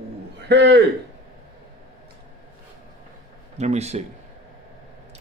Hey. Let me see.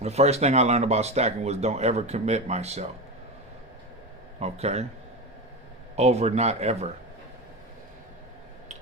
The first thing I learned about stacking was don't ever commit myself. Okay? Over, not ever.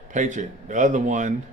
Patriot. The other one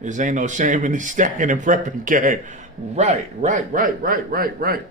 is ain't no shame in the stacking and prepping game. Right, right, right, right, right, right,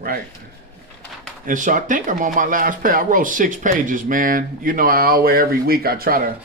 right. And so I think I'm on my last page. I wrote 6 pages, man. You know, I always every week I try to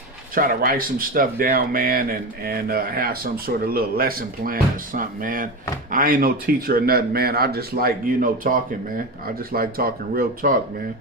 write some stuff down, man, and have some sort of little lesson plan or something, man. I ain't no teacher or nothing, man. I just like talking, man. I just like talking real talk, man.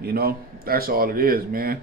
You know, that's all it is, man.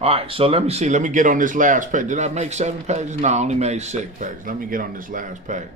All right, so let me see. Let me get on this last page. Did I make 7 pages? No, I only made 6 pages. Let me get on this last page.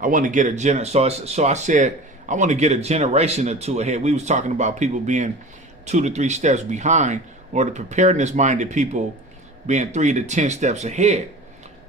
I want to get so I said I want to get a generation or two ahead. We was talking about people being 2 to 3 steps behind, or the preparedness minded people being 3 to 10 steps ahead.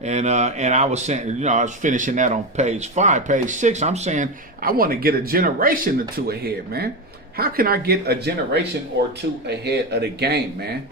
And I was saying, I was finishing that on page 5, page 6. I'm saying I want to get a generation or two ahead, man. How can I get a generation or two ahead of the game, man?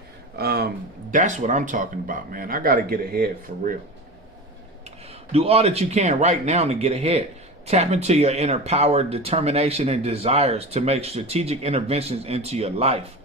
That's what I'm talking about, man. I got to get ahead for real. Do all that you can right now to get ahead. Tap into your inner power, determination, and desires to make strategic interventions into your life.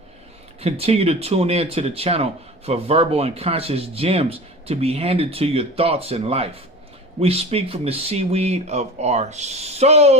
Continue to tune in to the channel for verbal and conscious gems to be handed to your thoughts in life. We speak from the seaweed of our soul,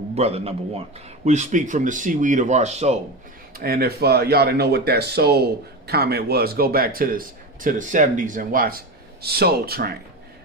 brother number one. We speak from the seaweed of our soul. And if y'all didn't know what that soul comment was, go back to the 70s and watch Soul Train.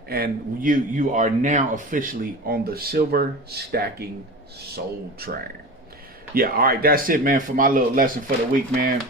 And you are now officially on the silver stacking soul train. Yeah, all right, that's it, man, for my little lesson for the week, man.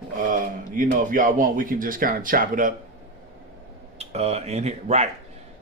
If y'all want, we can just kind of chop it up in here. Right.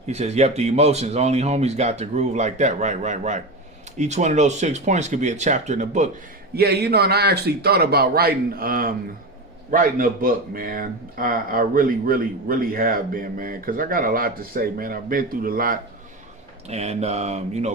He says, yep, the emotions. Only homies got the groove like that. Right. Each one of those 6 points could be a chapter in the book. Yeah, and I actually thought about writing a book, man. I really, really, really have been, man, because I got a lot to say, man. I've been through a lot, and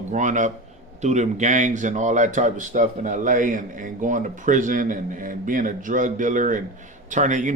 growing up through them gangs and all that type of stuff in LA, and going to prison and being a drug dealer and turning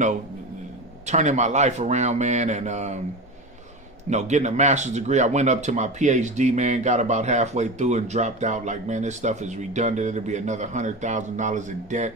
my life around, man, and getting a master's degree. I went up to my PhD, man, got about halfway through and dropped out. Like, man, this stuff is redundant. It'll be another $100,000 in debt.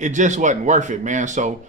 It just wasn't worth it, man. So,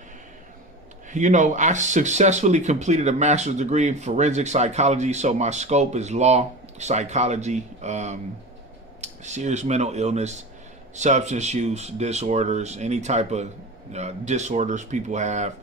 I successfully completed a master's degree in forensic psychology. So my scope is law, psychology, serious mental illness, substance use disorders, any type of disorders people have.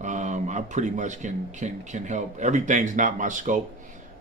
I pretty much can help. Everything's not my scope,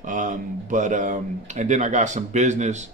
but and then I got some business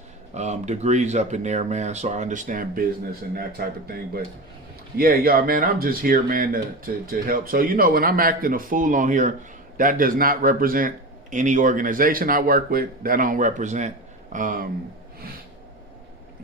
degrees up in there, man, so I understand business and that type of thing. But yeah, y'all, man, I'm just here, man, to help. So when I'm acting a fool on here, that does not represent any organization I work with. That don't represent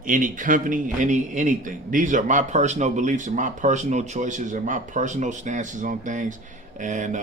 any company, anything. These are my personal beliefs and my personal choices and my personal stances on things. And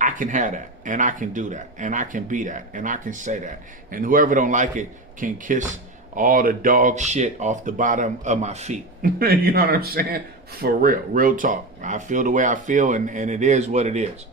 I can have that, and I can do that, and I can be that, and I can say that. And whoever don't like it can kiss all the dog shit off the bottom of my feet. You know what I'm saying? For real talk. I feel the way I feel, and it is what it is.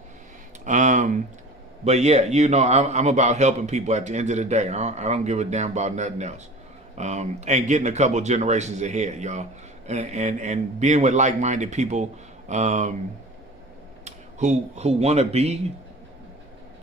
But yeah, I'm about helping people at the end of the day. I don't give a damn about nothing else. And getting a couple generations ahead, y'all, and being with like-minded people who want to be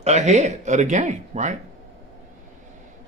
ahead of the game, right?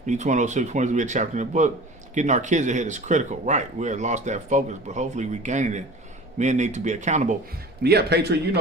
Each one of those 6 points will be a chapter in the book. Getting our kids ahead is critical, right? We have lost that focus, but hopefully regaining it. Men need to be accountable. Yeah, Patriot,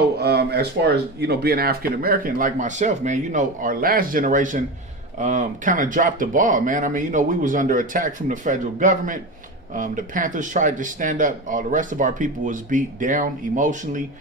as far as, being African American like myself, man, our last generation kind of dropped the ball, man. I mean, we was under attack from the federal government. The Panthers tried to stand up. All the rest of our people was beat down emotionally,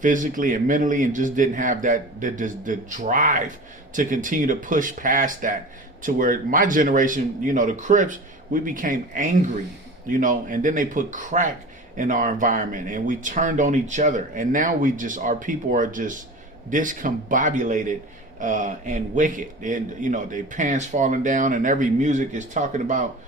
physically, and mentally, and just didn't have the drive to continue to push past that, to where my generation, the Crips, we became angry, and then they put crack in our environment, and we turned on each other, and now our people are just discombobulated and wicked, and their pants falling down, and every music is talking about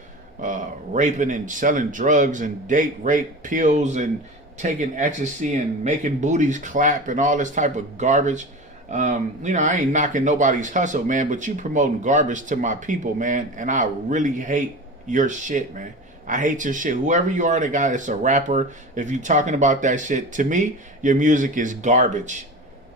raping and selling drugs and date rape pills and taking ecstasy and making booties clap and all this type of garbage. I ain't knocking nobody's hustle, man, but you promoting garbage to my people, man, and I really hate your shit, man. I hate your shit. Whoever you are, the guy that's a rapper, if you talking about that shit, to me, your music is garbage.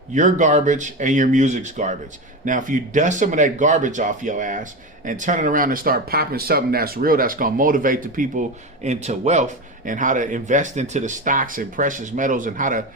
You're garbage and your music's garbage. Now, if you dust some of that garbage off your ass and turn it around and start popping something that's real, that's going to motivate the people into wealth and how to invest into the stocks and precious metals and how to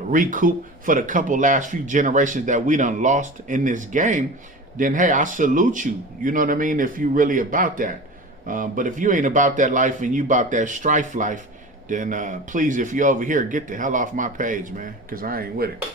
recoup for the couple last few generations that we done lost in this game, then hey, I salute you. You know what I mean? If you really about that. But if you ain't about that life and you about that strife life, then please, if you're over here, get the hell off my page, man, because I ain't with it.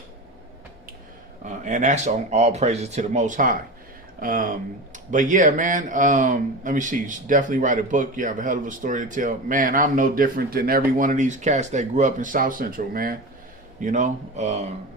And that's on all praises to the Most High. But yeah, man, let me see. You should definitely write a book. You have a hell of a story to tell. Man, I'm no different than every one of these cats that grew up in South Central, man. You know,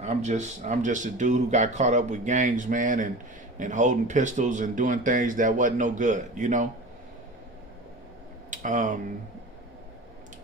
I'm just a dude who got caught up with gangs, man, and holding pistols and doing things that wasn't no good, you know.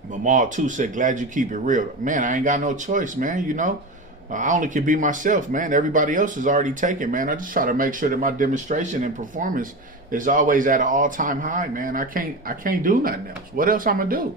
Mamal too said, glad you keep it real. Man, I ain't got no choice, man, you know. I only can be myself, man. Everybody else is already taken, man. I just try to make sure that my demonstration and performance is always at an all-time high, man. I can't do nothing else. What else I'm gonna do?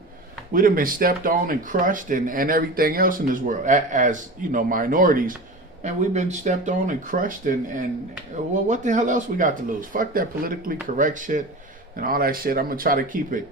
We done been stepped on and crushed and everything else in this world as you know, minorities. And we've been stepped on and crushed and well, what the hell else we got to lose? Fuck that politically correct shit and all that shit. I'm gonna try to keep it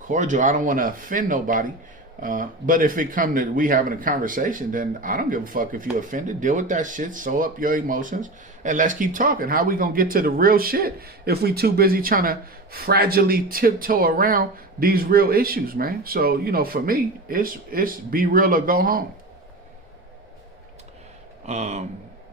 cordial. I don't want to offend nobody. But if it come to we having a conversation, then I don't give a fuck if you offended. Deal with that shit, sew up your emotions, and let's keep talking. How we gonna get to the real shit if we too busy trying to fragilely tiptoe around these real issues, man? So, you know, for me, it's be real or go home.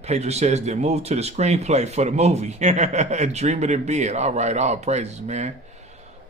Pedro says they move to the screenplay for the movie. Dream it and be it. All right, all praises, man.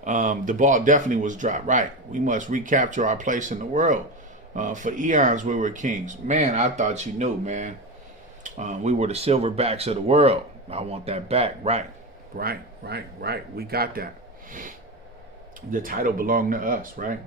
The ball definitely was dropped. Right. We must recapture our place in the world. For eons, we were kings. Man, I thought you knew, man. We were the silverbacks of the world. I want that back. Right. We got that. The title belonged to us, right?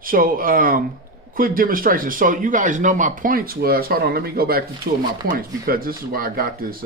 So, quick demonstration. So, you guys know my points was, hold on, let me go back to two of my points because this is why I got this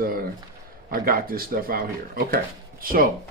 stuff out here. Okay. So,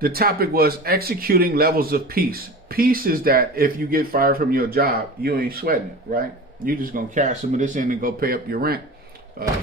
the topic was executing levels of peace. Peace is that if you get fired from your job, you ain't sweating it, right? You're just going to cash some of this in and go pay up your rent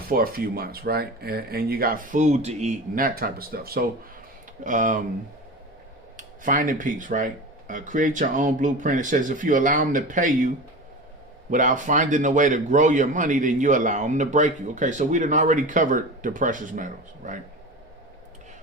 for a few months, right? And you got food to eat and that type of stuff. So finding peace, right? Create your own blueprint. It says if you allow them to pay you without finding a way to grow your money, then you allow them to break you. Okay, so we done already covered the precious metals, right?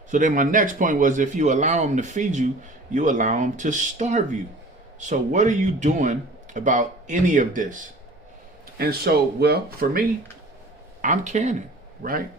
So then my next point was if you allow them to feed you, you allow them to starve you. So what are you doing about any of this? And so, well, for me, I'm canning, right?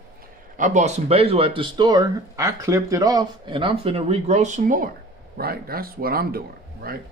I bought some basil at the store. I clipped it off and I'm finna regrow some more, right? That's what I'm doing, right?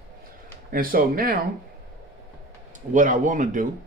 And so now what I want to do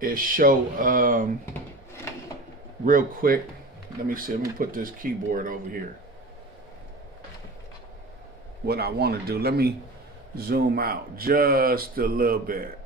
is show real quick. Let me see. Let me put this keyboard over here. What I want to do. Let me zoom out just a little bit.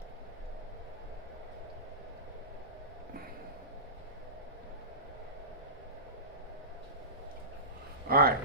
All right.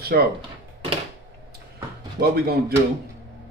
So, what we're going to do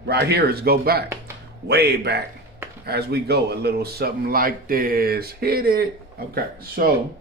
right here is go back. Way back. As we go. A little something like this. Hit it. Okay. So,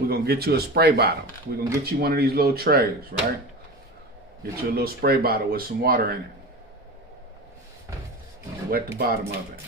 we're going to get you a spray bottle. We're going to get you one of these little trays, right? Get you a little spray bottle with some water in it. And wet the bottom of it.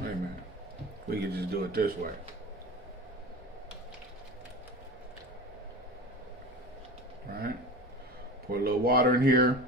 Wait a minute. We can just do it this way. All right. Pour a little water in here.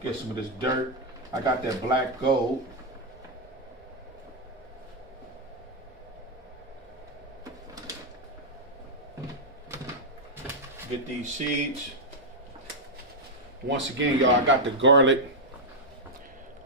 Get some of this dirt. I got that black gold. Get these seeds. Once again, y'all, I got the garlic.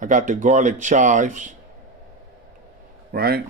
I got the garlic chives. Right?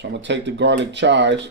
So I'm going to take the garlic chives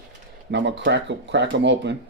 and I'm going to crack them open.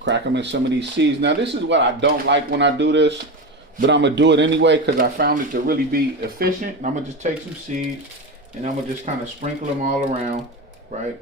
Crack them in some of these seeds. Now, this is what I don't like when I do this, but I'm going to do it anyway because I found it to really be efficient. And I'm going to just take some seeds And I'm going to just kind of sprinkle them all around, right?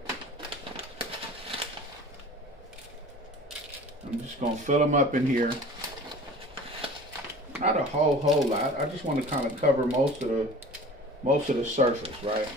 I'm just going to fill them up in here. Not a whole lot. I just want to kind of cover most of the surface, right?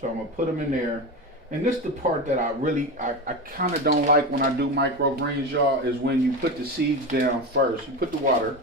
So I'm going to put them in there. And this is the part that I kind of don't like when I do microgreens, y'all, is when you put the seeds down first. You put the water,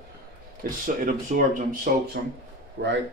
it absorbs them, soaks them, right?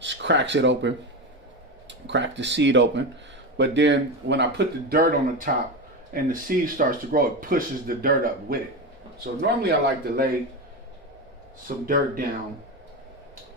Just cracks it open, crack the seed open. But then when I put the dirt on the top and the seed starts to grow, it pushes the dirt up with it. So normally I like to lay some dirt down,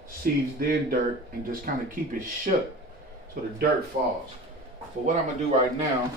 seeds, then dirt, and just kind of keep it shook so the dirt falls. So what I'm going to do right now,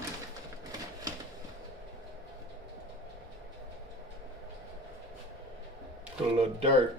put a little dirt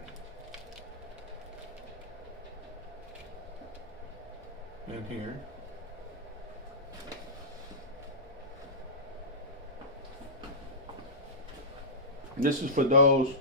in here. This is for those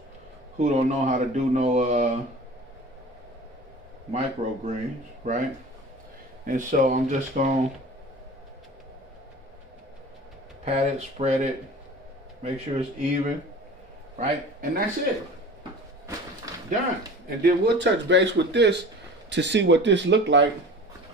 who don't know how to do no microgreens, right? And so I'm just going to pat it, spread it, make sure it's even, right? And that's it. Done. And then we'll touch base with this to see what this looked like,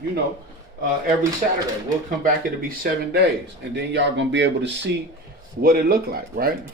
you know, every Saturday. We'll come back, it'll be 7 days. And then y'all gonna be able to see what it looked like, right?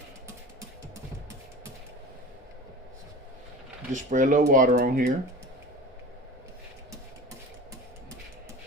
Just spray a little water on here.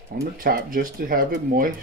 On the top, just to have it moist.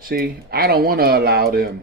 See, I don't want to allow them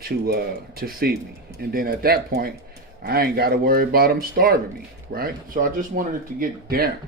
to feed me. And then at that point, I ain't got to worry about them starving me, right? So I just wanted it to get damp,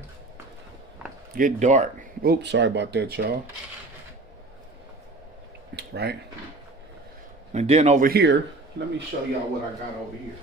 get dark. Oops, sorry about that, y'all. Right? And then over here, let me show y'all what I got over here.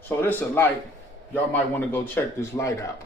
So this is a light. Y'all might want to go check this light out.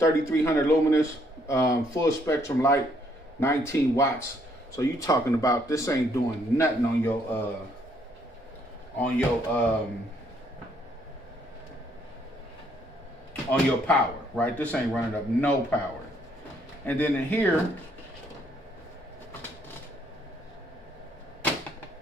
3300 luminous, full spectrum light, 19 watts. So you talking about this ain't doing nothing on your power, right? This ain't running up no power. And then in here,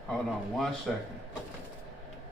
hold on one second.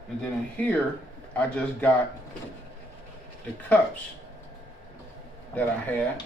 And then in here, I just got the cups that I had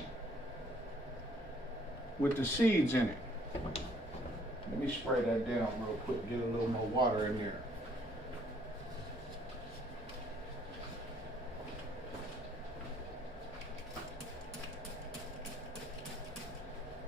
with the seeds in it. Let me spray that down real quick, get a little more water in there.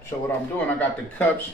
So what I'm doing, I got the cups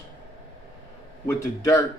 with the dirt,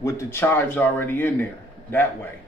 with the chives already in there, that way,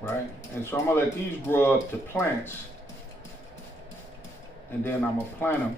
right? And so I'm gonna let these grow up to plants, and then I'm gonna plant them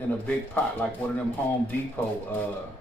in a big pot, like one of them Home Depot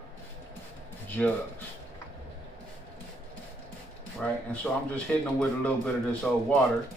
jugs, right? And so I'm just hitting them with a little bit of this old water.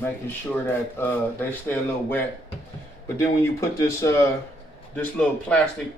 Making sure that they stay a little wet. But then when you put this this little plastic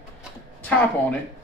top on it,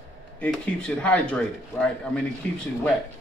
it keeps it hydrated, right? I mean, it keeps it wet.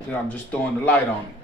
Then I'm just throwing the light on it.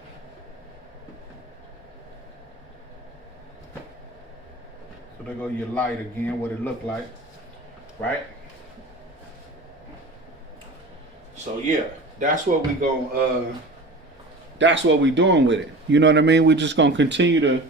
So there go your light again, what it looked like, right? So yeah, that's what we go. That's what we doing with it. You know what I mean? We just gonna continue to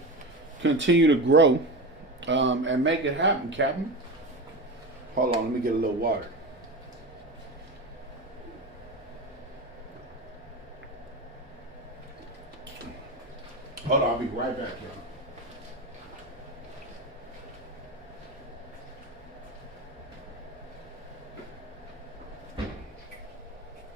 grow and make it happen, Captain. Hold on, let me get a little water. Hold on, I'll be right back, y'all.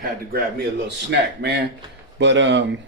Had to grab me a little snack, man. But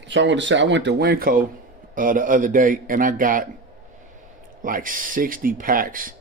so I want to say I went to Winco the other day and I got like 60 packs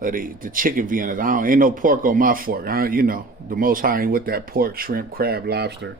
of the chicken Viennas. Ain't no pork on my fork. The Most High ain't with that pork, shrimp, crab, lobster,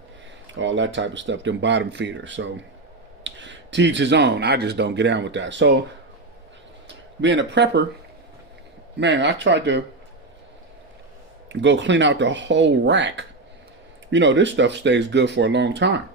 all that type of stuff. Them bottom feeders. So to each his own. I just don't get down with that. So being a prepper, man, I tried to go clean out the whole rack. This stuff stays good for a long time.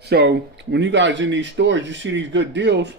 So when you guys in these stores, you see these good deals,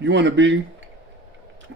you want to be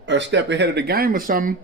a step ahead of the game or something,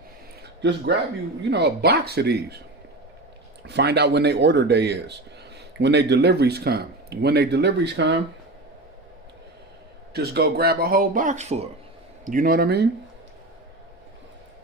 just grab you, a box of these. Find out when they order day is, when they deliveries come. When they deliveries come, just go grab a whole box full. You know what I mean?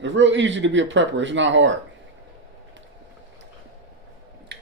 It's real easy to be a prepper. It's not hard.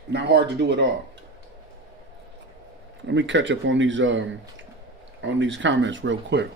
Not hard to do at all. Let me catch up on these comments real quick.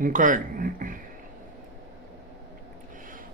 Okay.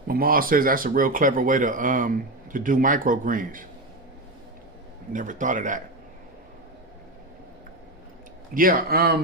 My mom says that's a real clever way to do microgreens. Never thought of that. Yeah,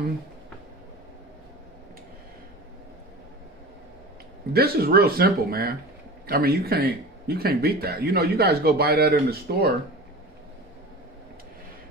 this is real simple, man. I mean, you can't beat that. You guys go buy that in the store,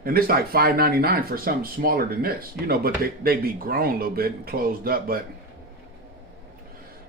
and it's like $5.99 for something smaller than this. But they be grown a little bit and closed up, but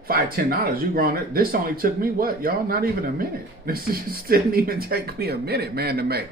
$5-10 you grown it. This only took me what, y'all? Not even a minute. This just didn't even take me a minute, man, to make.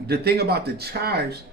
The thing about the chives,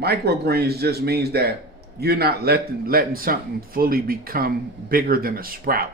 microgreens just means that you're not letting something fully become bigger than a sprout,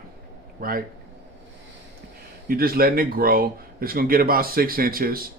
right? You're just letting it grow. It's gonna get about 6 inches,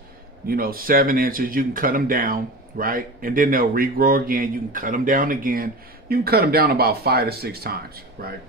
7 inches. You can cut them down, right? And then they'll regrow again. You can cut them down again. You can cut them down about 5 to 6 times, right?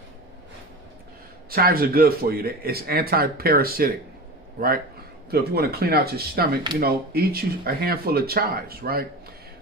Chives are good for you. It's anti-parasitic, right? So if you want to clean out your stomach, eat you a handful of chives, right?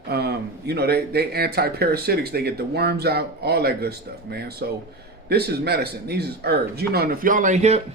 They anti-parasitics. They get the worms out, all that good stuff, man. So this is medicine. These is herbs. And if y'all ain't hip,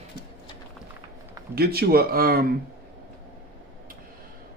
get you a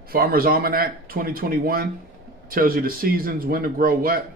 Farmer's Almanac 2021. Tells you the seasons, when to grow what.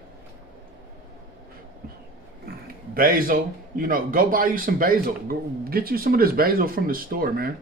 Basil, go buy you some basil. Go get you some of this basil from the store, man.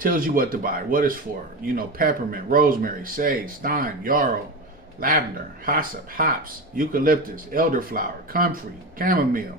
Tells you what to buy, what it's for. Peppermint, rosemary, sage, thyme, yarrow, lavender, hyssop, hops, eucalyptus, elderflower, comfrey, chamomile,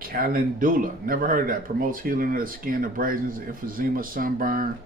calendula. Never heard of that. Promotes healing of the skin, abrasions, emphysema, sunburn,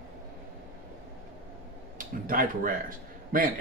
and diaper rash. Man,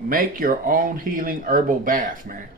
make your own healing herbal bath, man.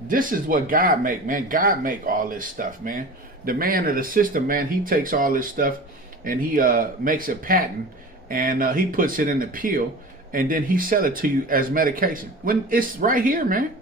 This is what God make, man. God make all this stuff, man. The man of the system, man, he takes all this stuff and he makes a patent and he puts it in the pill and then he sell it to you as medication. When it's right here, man.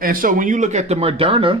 And so when you look at the Moderna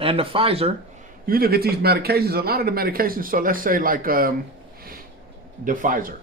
and the Pfizer, you look at these medications, a lot of the medications, so let's say like the Pfizer.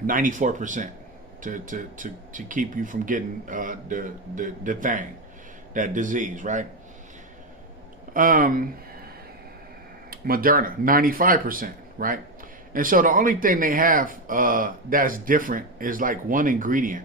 94% to keep you from getting the thing, that disease, right? Moderna, 95%, right? And so the only thing they have that's different is like one ingredient.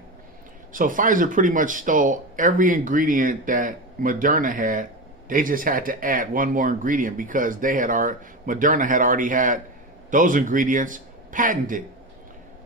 So Pfizer pretty much stole every ingredient that Moderna had. They just had to add one more ingredient because Moderna had already had those ingredients patented.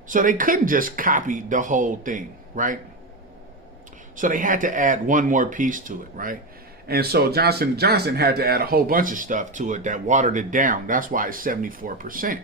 So they couldn't just copy the whole thing, right? So they had to add one more piece to it, right? And so Johnson & Johnson had to add a whole bunch of stuff to it that watered it down. That's why it's 74%,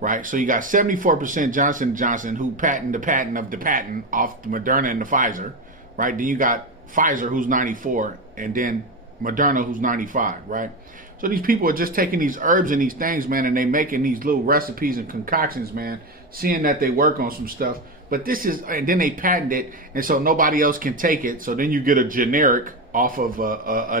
right? So you got 74% Johnson & Johnson who patent the patent of the patent off the Moderna and the Pfizer, right? Then you got Pfizer who's 94 and then Moderna who's 95, right? So these people are just taking these herbs and these things, man, and they making these little recipes and concoctions, man, seeing that they work on some stuff, But this is, and then they patent it, and so nobody else can take it. So then you get a generic off of a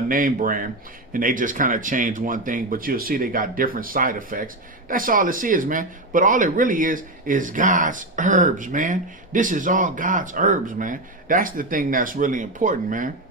name brand, and they just kind of change one thing, but you'll see they got different side effects. That's all this is, man. But all it really is God's herbs, man. This is all God's herbs, man. That's the thing that's really important, man,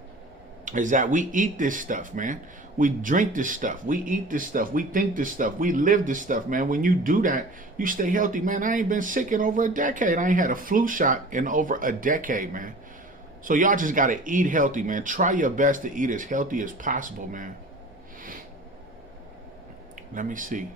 is that we eat this stuff, man. We drink this stuff. We eat this stuff. We think this stuff. We live this stuff, man. When you do that, you stay healthy, man. I ain't been sick in over a decade. I ain't had a flu shot in over a decade, man. So y'all just got to eat healthy, man. Try your best to eat as healthy as possible, man. Let me see.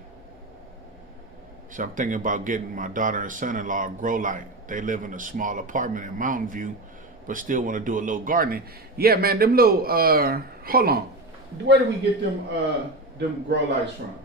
So I'm thinking about getting my daughter and son-in-law a grow light. They live in a small apartment in Mountain View, but still want to do a little gardening. Yeah, man, them little, hold on. Where did we get them grow lights from?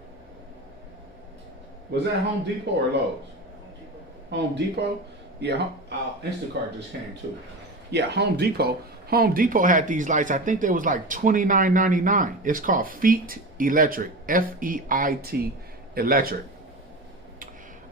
Was that Home Depot or Lowe's? Home Depot? Yeah, Instacart just came too. Yeah, Home Depot. Home Depot had these lights. I think they was like $29.99. It's called Feet Electric. F-E-I-T Electric.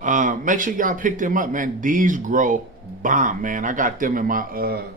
Make sure y'all pick them up, man. These grow bomb, man. I got them in my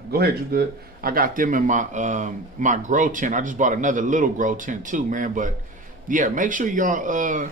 go ahead, you good. I got them in my my grow tent. I just bought another little grow tent too, man. But yeah, make sure y'all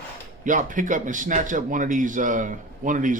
pick up and snatch up one of these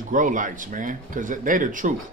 grow lights, man, because they the truth.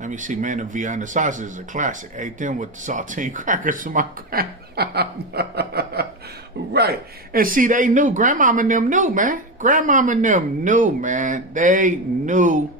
Let me see, man. The Vienna sausage is a classic. Ate them with the saltine crackers for my grandma. Right. And see, they knew. Grandmama and them knew, man. Grandmama and them knew, man. They knew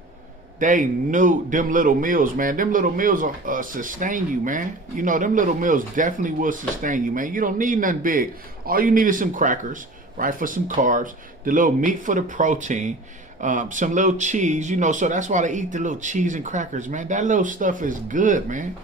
them little meals, man. Them little meals will sustain you, man. You know, them little meals definitely will sustain you, man. You don't need nothing big. All you need is some crackers, right, for some carbs, the little meat for the protein, some little cheese, you know, so that's why they eat the little cheese and crackers, man. That little stuff is good, man.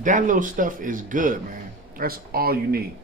That little stuff is good, man. That's all you need.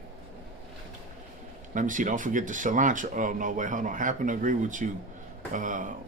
Let me see. Don't forget the cilantro. Oh, no, wait, hold on. Happen to agree with you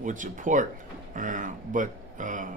with your pork. But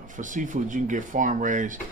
for seafood, you can get farm raised,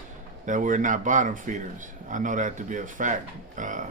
that we're not bottom feeders. I know that to be a fact.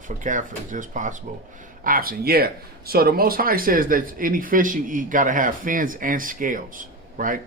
For catfish, just possible option. Yeah. So the Most High says that any fish you eat got to have fins and scales, right?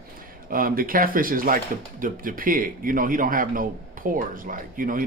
The catfish is like the pig. You know, he don't have no pores. Like, you know, he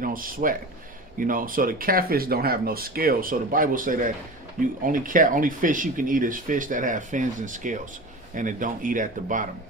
don't sweat. You know, so the catfish don't have no scales. So the Bible say that you only fish you can eat is fish that have fins and scales, and it don't eat at the bottom.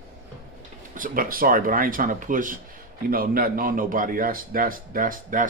So, but I ain't trying to push, you know, nothing on nobody. That's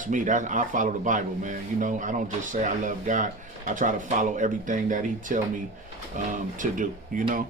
me. I follow the Bible, man. You know, I don't just say I love God. I try to follow everything that He tell me to do. You know,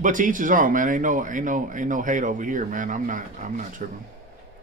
but to each his own, man. Ain't no hate over here, man. I'm not tripping.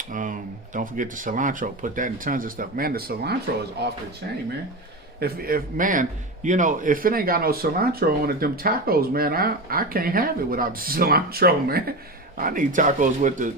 Don't forget the cilantro. Put that in tons of stuff, man. The cilantro is off the chain, man. If man, you know, if it ain't got no cilantro on it, them tacos, man, I can't have it without the cilantro, man. I need tacos with the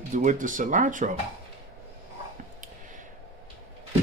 cilantro.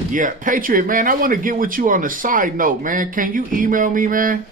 Yeah, Patriot, man, I want to get with you on the side note, man. Can you email me, man?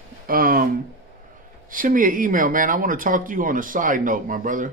Send me an email, man. I want to talk to you on a side note, my brother.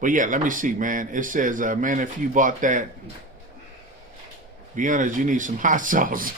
But yeah, let me see, man. It says, man, if you bought that, be honest, you need some hot sauce.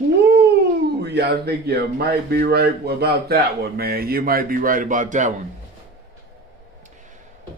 Woo! Yeah, I think you might be right about that one, man. You might be right about that one.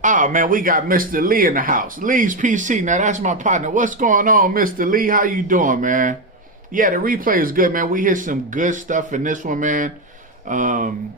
Oh, man, we got Mr. Lee in the house. Lee's PC. Now, that's my partner. What's going on, Mr. Lee? How you doing, man? Yeah, the replay is good, man. We hit some good stuff in this one, man.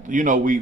You know, we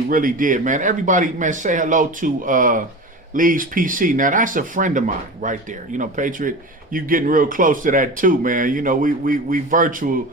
really did, man. Everybody, man, say hello to Lee's PC. Now, that's a friend of mine right there. You know, Patriot, you getting real close to that too, man. You know, we virtual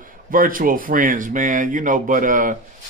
friends, man. You know, but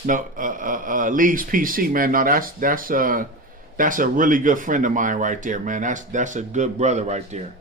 Lee's PC, man. No, that's a really good friend of mine right there, man. That's a good brother right there.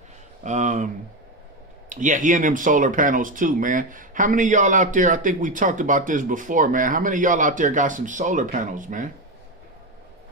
Yeah, he and them solar panels too, man. How many of y'all out there, I think we talked about this before, man. How many of y'all out there got some solar panels, man?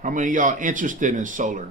How many of y'all interested in solar?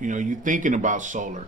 You know, you thinking about solar.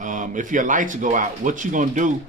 If your lights go out, what you gonna do?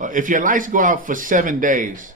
If your lights go out for 7 days,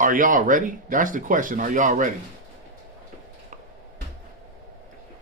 are y'all ready? That's the question. Are y'all ready?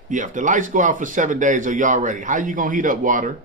Yeah, if the lights go out for 7 days, are y'all ready? How you gonna heat up water?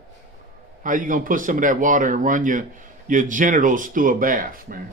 How you gonna put some of that water and run your genitals through a bath, man?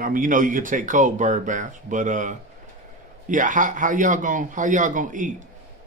I mean, you can take cold bird baths, but yeah, how y'all gonna eat?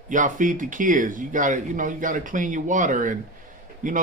Y'all feed the kids. You gotta clean your water, and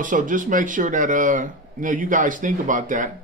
so just make sure that you guys think about that.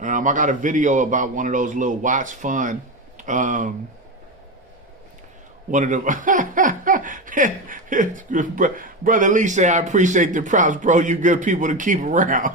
I got a video about one of those little Watts Fun. One of the brother Lee say, I appreciate the props, bro. You good people to keep around.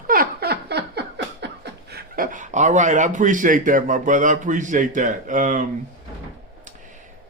All right, I appreciate that, my brother. I appreciate that.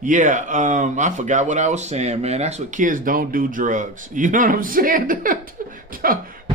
I forgot what I was saying, man. That's what kids don't do drugs. You know what I'm saying?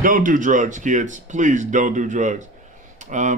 Don't do drugs, kids. Please don't do drugs.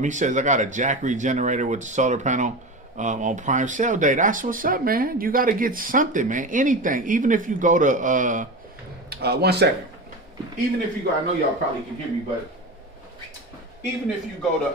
He says, I got a jack regenerator with the solar panel on prime sale day. That's what's up, man. You got to get something, man. Anything. Even if you go to, 1 second. Even if you go, I know y'all probably can hear me, but even if you go to,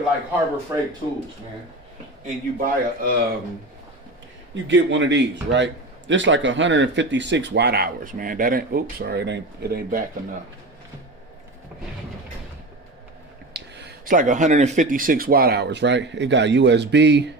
like Harbor Freight Tools, man, and you buy you get one of these, right? It's like 156 watt hours, man. That ain't, oops, sorry, it ain't back enough. It's like 156 watt hours, right? It got USB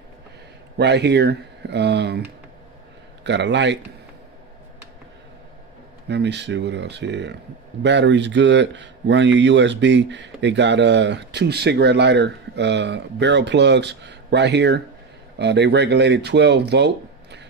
right here. Got a light. Let me see what else here. Battery's good. Run your USB. It got 2 cigarette lighter barrel plugs right here. They regulated 12 volt.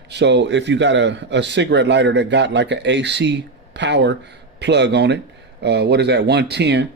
So if you got a cigarette lighter that got like an AC power plug on it, what is that, 110?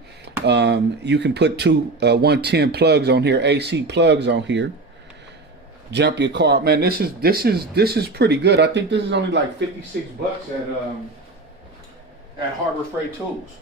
You can put 2 110 plugs on here, AC plugs on here. Jump your car, man. This is pretty good. I think this is only like $56 at Harbor Freight Tools.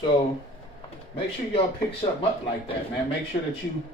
So make sure y'all pick something up like that, man. Make sure that you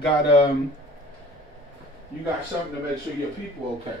got something to make sure your people okay,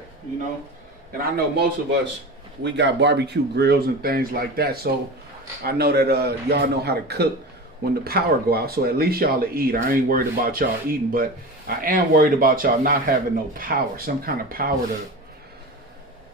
And I know most of us, we got barbecue grills and things like that, so I know that y'all know how to cook when the power go out, so at least y'all to eat. I ain't worried about y'all eating, but I am worried about y'all not having no power, some kind of power to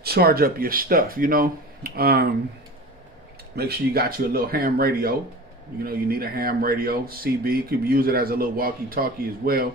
charge up your stuff, Make sure you got you a little ham radio. You need a ham radio, CB. You could use it as a little walkie-talkie as well.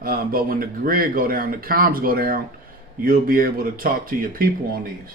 But when the grid go down, the comms go down, you'll be able to talk to your people on these.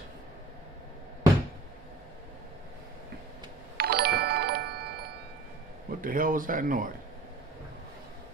What the hell was that noise?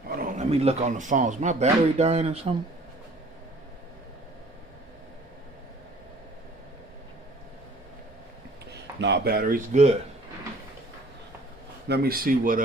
Hold on, let me look on the phone. Is my battery dying or something? Nah, battery's good. Let me see what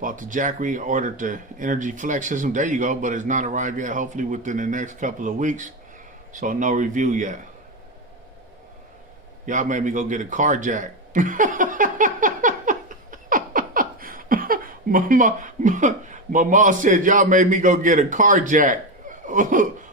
bought the Jackery, ordered the Energy Flex system. There you go, but it's not arrived yet. Hopefully within the next couple of weeks. So no review yet. Y'all made me go get a car jack. My mom said y'all made me go get a car jack.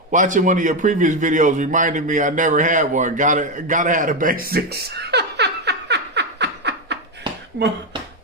Watching one of your previous videos reminded me I never had one. Gotta have the basics. My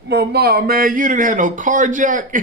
mom, man, you didn't have no car jack.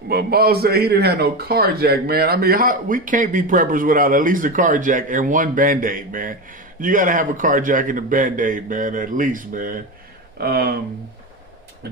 My mom said he didn't have no car jack, man. I mean, we can't be preppers without at least a car jack and one Band-Aid, man. You gotta have a car jack and a Band-Aid, man, at least, man.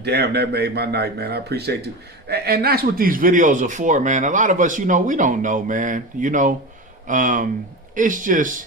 Damn, that made my night, man. I appreciate you. And that's what these videos are for, man. A lot of us, we don't know, man. It's just,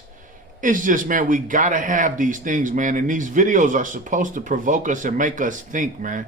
man, we gotta have these things, man. And these videos are supposed to provoke us and make us think, man.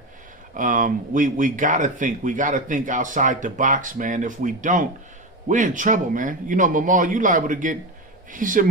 We gotta think. We gotta think outside the box, man. If we don't, we're in trouble, man. Mama, you liable to get. He said,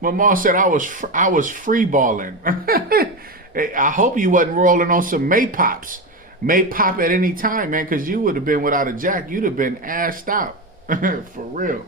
Mama said I was free balling. I hope you wasn't rolling on some Maypops. Maypop at any time, man, because you would have been without a jack. You'd have been assed out. For real.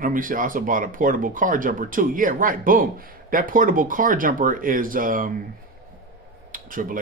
Let me see. I also bought a portable car jumper, too. Yeah, right. Boom. That portable car jumper is... AAA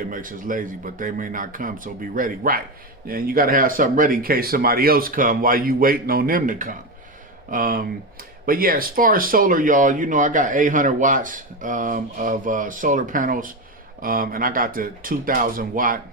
makes us lazy, but they may not come, so be ready. Right. And you got to have something ready in case somebody else come while you waiting on them to come. But yeah, as far as solar, y'all, I got 800 watts of solar panels, and I got the 2,000 watt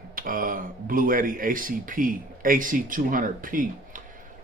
Blue Eddy AC200P.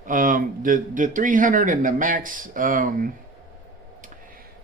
The 300 and the Max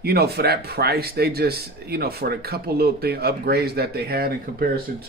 for that price, they just, for the couple little upgrades that they had in comparison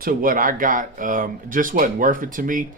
to what I got, just wasn't worth it to me.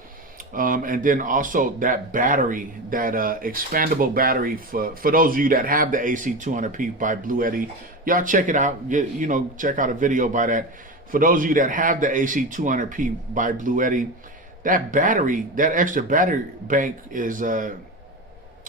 And then also that battery, that expandable battery for those of you that have the AC 200P by Blue Eddy, y'all check it out. Check out a video by that. For those of you that have the AC 200P by Blue Eddy, that battery, that extra battery bank is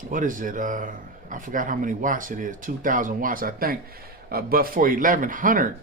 what is it? I forgot how many watts it is. 2,000 watts, I think. But for 1,100,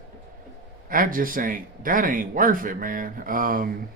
that ain't worth it, man.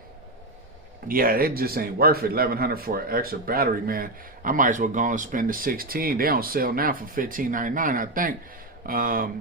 Yeah, it just ain't worth it. 1,100 for an extra battery, man. I might as well go and spend the 16. They don't sell now for $15.99. I think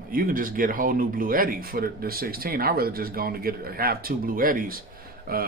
you can just get a whole new Blue Eddy for the 16. I'd rather just go and have two Blue Eddies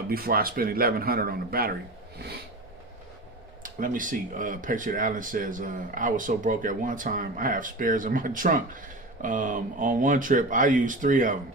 before I spend 1,100 on the battery. Let me see. Patriot Allen says, I was so broke at one time, I have spares in my trunk. On one trip, I used 3 of them.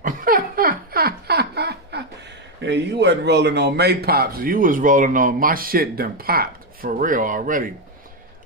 Hey, you wasn't rolling on May Pops. You was rolling on my shit done popped. For real already.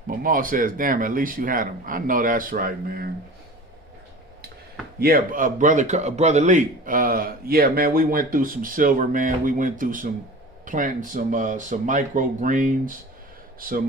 My mom says, damn, at least you had them. I know that's right, man. Yeah, brother Lee. Yeah, man, we went through some silver, man. We went through some planting some microgreens, some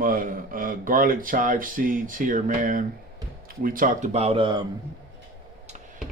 garlic chive seeds here, man. We talked about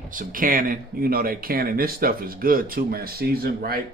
some canning. That canning. This stuff is good too, man. Seasoned right.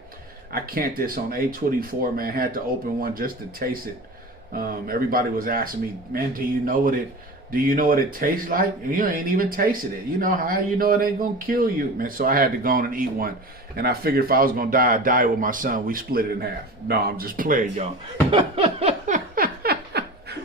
I canned this on A24, man. Had to open one just to taste it. Everybody was asking me, man, do you know what it tastes like? And you ain't even tasted it. You know how you know it ain't gonna kill you, man. So I had to go on and eat one. And I figured if I was gonna die, I'd die with my son. We split it in half. No, I'm just playing, y'all.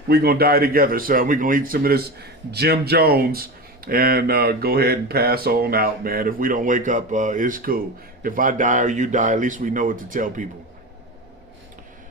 We gonna die together, son. We gonna eat some of this Jim Jones and go ahead and pass on out, man. If we don't wake up, it's cool. If I die or you die, at least we know what to tell people.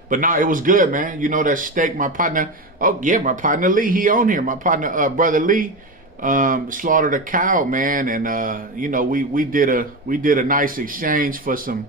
But no, it was good, man. That steak, my partner, my partner Lee, he on here. My partner, brother Lee, slaughtered a cow, man. And, we did a nice exchange for some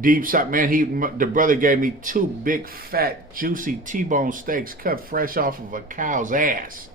deep shot, man. The brother gave me 2 big, fat, juicy T-bone steaks cut fresh off of a cow's ass.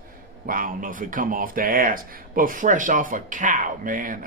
Well, I don't know if it come off the ass, but fresh off a cow, man.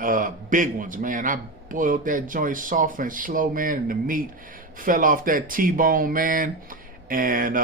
Big ones, man. I boiled that joint soft and slow, man, and the meat fell off that T-bone, man. And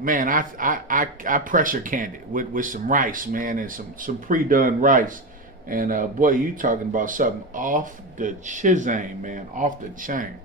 man, I pressure canned it with some rice, man, and some pre-done rice. And boy, you talking about something off the chisane, man, off the chain.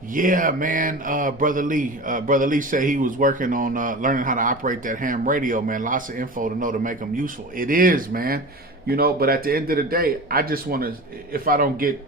Yeah, man. Brother Lee said he was working on learning how to operate that ham radio, man. Lots of info to know to make them useful. It is, man. But at the end of the day, I just want to, if I don't get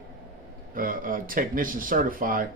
a technician certified,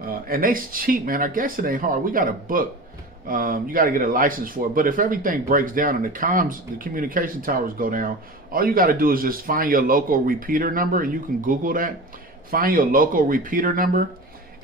and they cheap, man. I guess it ain't hard. We got a book. You got to get a license for it. But if everything breaks down and the communication towers go down, all you got to do is just find your local repeater number, and you can Google that. Find your local repeater number.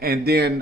And then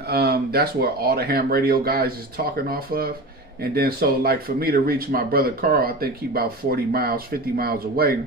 that's where all the ham radio guys is talking off of. And then so like for me to reach my brother Carl, I think he about 40 miles, 50 miles away.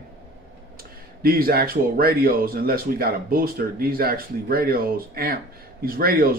These actual radios, unless we got a booster, these radios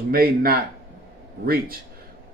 may not reach.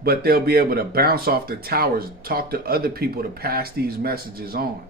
But they'll be able to bounce off the towers, talk to other people to pass these messages on.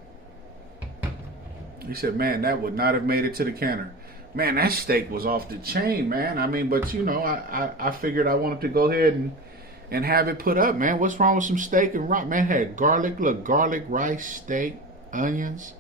He said, man, that would not have made it to the canner. Man, that steak was off the chain, man. I mean, but I figured I wanted to go ahead and have it put up, man. What's wrong with some steak and rock? Man, it had garlic, rice, steak, onions.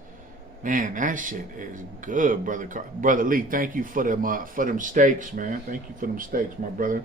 Man, that shit is good, brother Lee. Thank you for them steaks, man. Thank you for them steaks, my brother.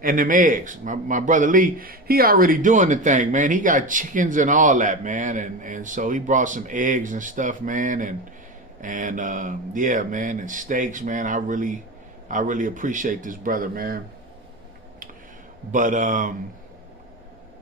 And them eggs. My brother Lee, he already doing the thing, man. He got chickens and all that, man. And so he brought some eggs and stuff, man. And yeah, man, and steaks, man. I really appreciate this brother, man. But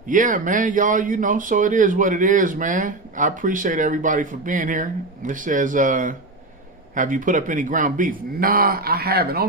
yeah, man, y'all, so it is what it is, man. I appreciate everybody for being here. It says, have you put up any ground beef? Nah, I haven't. I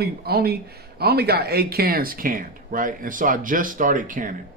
only got 8 cans canned, right? And so I just started canning.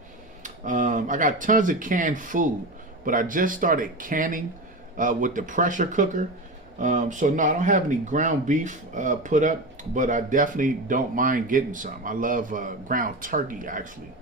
I got tons of canned food, but I just started canning with the pressure cooker. So no, I don't have any ground beef put up, but I definitely don't mind getting some. I love ground turkey, actually.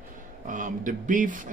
The beef,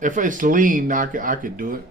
If it's lean, I could do it.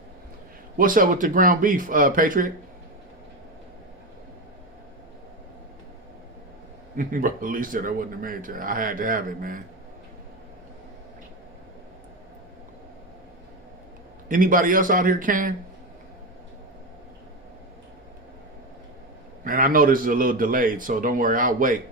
What's up with the ground beef, Patriot? Bro, Lee said I wasn't a married to it. I had to have it, man. Anybody else out here can? And I know this is a little delayed, so don't worry, I'll wait.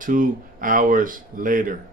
2 hours later.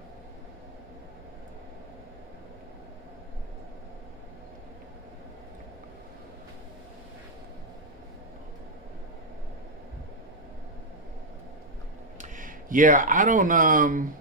Yeah, I don't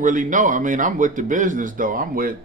really know. I mean, I'm with the business though. I'm with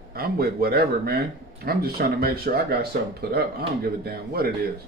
whatever, man. I'm just trying to make sure I got something put up. I don't give a damn what it is.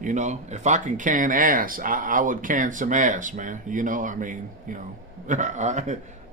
You know, if I can ass, I would can some ass, man. You know, I mean, you know,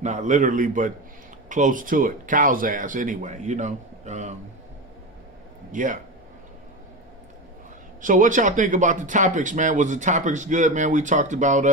not literally, but close to it. Cow's ass, anyway. You know, yeah. So, what y'all think about the topics, man? Was the topics good, man? We talked about,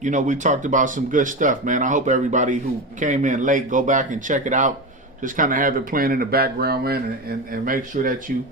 we talked about some good stuff, man. I hope everybody who came in late go back and check it out. Just kind of have it playing in the background, man, and make sure that you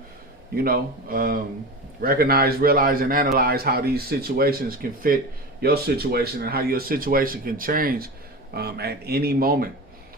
know. Recognize, realize, and analyze how these situations can fit your situation and how your situation can change at any moment.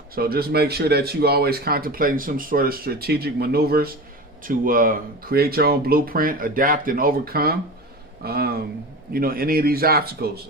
So just make sure that you always contemplating some sort of strategic maneuvers to create your own blueprint, adapt, and overcome, any of these obstacles.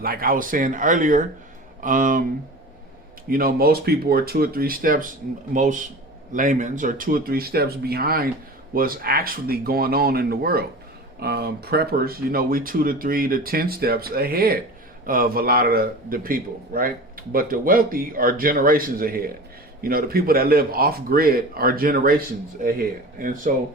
Like I was saying earlier, most people are 2 or 3 steps, most laymen's are 2 or 3 steps behind what's actually going on in the world. Preppers, we 2 to 3 to 10 steps ahead of a lot of the people, right? But the wealthy are generations ahead. The people that live off grid are generations ahead. And so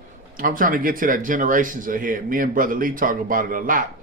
I'm trying to get to that generations ahead. Me and Brother Lee talk about it a lot.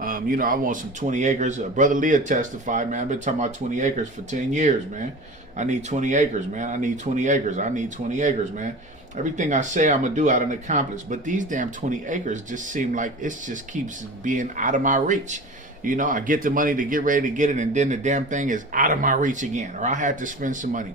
I want some 20 acres. Brother Lee testified, man. I've been talking about 20 acres for 10 years, man. I need 20 acres, man. I need 20 acres. I need 20 acres, man. Everything I say I'm going to do, I done accomplished. But these damn 20 acres just seem like it just keeps being out of my reach. I get the money to get ready to get it, and then the damn thing is out of my reach again. Or I had to spend some money.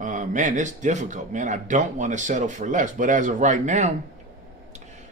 Man, it's difficult, man. I don't want to settle for less. But as of right now,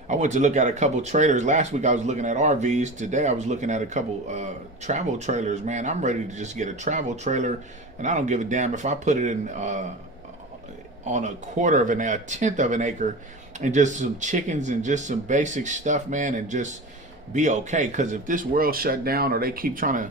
I went to look at a couple trailers. Last week I was looking at RVs. Today I was looking at a couple travel trailers, man. I'm ready to just get a travel trailer, and I don't give a damn if I put it in on a quarter of a tenth of an acre, and just some chickens and just some basic stuff, man, and just be okay. Because if this world shut down, or they keep trying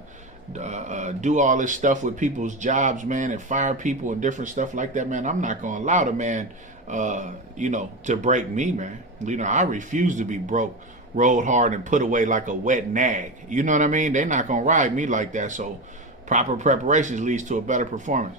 to do all this stuff with people's jobs, man, and fire people and different stuff like that, man, I'm not going to allow the man, to break me, man. I refuse to be broke, rolled hard, and put away like a wet nag. You know what I mean? They're not going to ride me like that. So proper preparations leads to a better performance.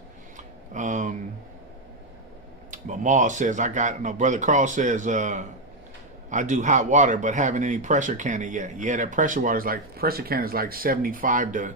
But Ma says, Brother Carl says, I do hot water, but haven't any pressure canning yet. Yeah, that pressure can is like 75 to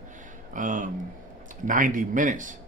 90 minutes.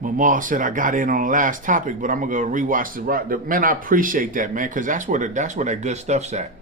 Mama said I got in on the last topic, but I'm gonna go rewatch the man. I appreciate that, man, because that's where that good stuff's at.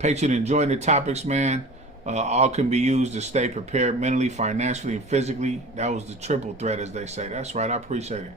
Patient enjoying the topics, man. All can be used to stay prepared mentally, financially, and physically. That was the triple threat, as they say. That's right. I appreciate it.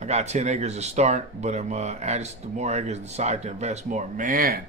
I got 10 acres to start, but I'm the more acres decide to invest more. Man,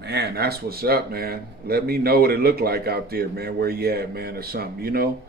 that's what's up, man. Let me know what it looked like out there, man. Where you at, man, or something.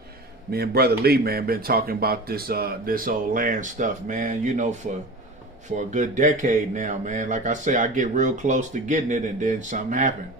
Me and Brother Lee, man, been talking about this old land stuff, man. For a good decade now, man. Like I say, I get real close to getting it, and then something happened.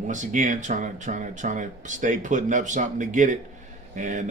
Once again, trying to stay putting up something to get it, and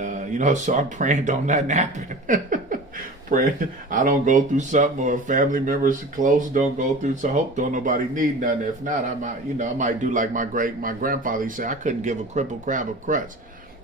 so I'm praying don't nothing happen. Praying I don't go through something, or family members close don't go through. So hope don't nobody need nothing. If not, I might do like my grandfather. He said I couldn't give a crippled crab a crutch.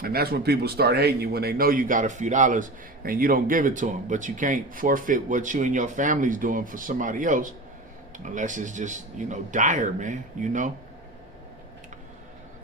And that's when people start hating you, when they know you got a few dollars and you don't give it to them. But you can't forfeit what you and your family's doing for somebody else. Unless it's just, dire, man,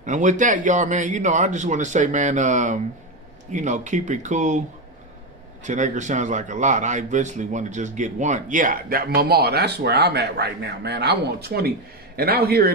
And with that, y'all, man, I just want to say, man, keep it cool. 10 acres sounds like a lot. I eventually want to just get one. Yeah, that's where I'm at right now, man. I want 20. And out here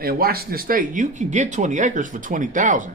in Washington State, you can get 20 acres for $20,000.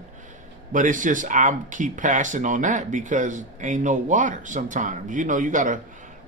But it's just I keep passing on that because ain't no water sometimes. You know, you gotta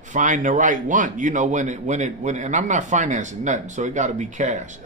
find the right one. You know, when and I'm not financing nothing, so it gotta be cash.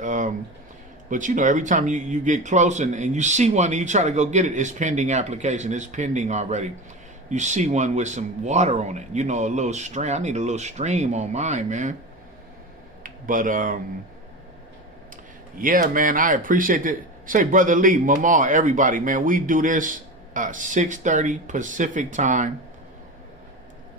But you know, every time you get close and you see one and you try to go get it, it's pending application. It's pending already. You see one with some water on it. You know, a little stream. I need a little stream on mine, man. But yeah, man, I appreciate it. Say, Brother Lee, Mama, everybody, man, we do this 6:30 Pacific time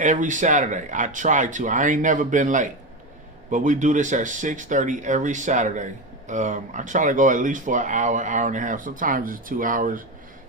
every Saturday. I try to. I ain't never been late. But we do this at 6:30 every Saturday. I try to go at least for an hour, hour and a half. Sometimes it's 2 hours.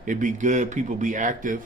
It'd be good. People be active.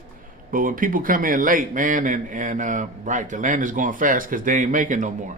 But when people come in late, man, and right, the land is going fast because they ain't making no more.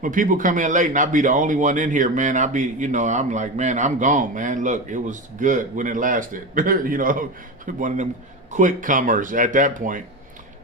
When people come in late and I be the only one in here, man, I be, you know, I'm like, man, I'm gone, man. Look, it was good when it lasted. You know, one of them quick comers at that point.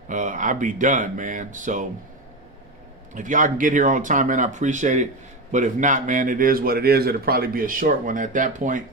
I be done, man. So if y'all can get here on time, man, I appreciate it. But if not, man, it is what it is. It'll probably be a short one at that point.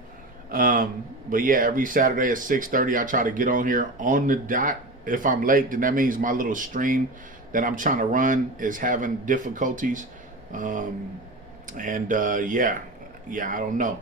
But yeah, every Saturday at 6:30, I try to get on here on the dot. If I'm late, then that means my little stream that I'm trying to run is having difficulties. Yeah, I don't know.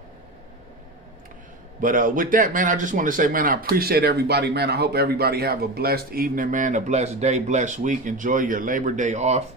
But with that, man, I just want to say, man, I appreciate everybody, man. I hope everybody have a blessed evening, man, a blessed day, blessed week. Enjoy your Labor Day off.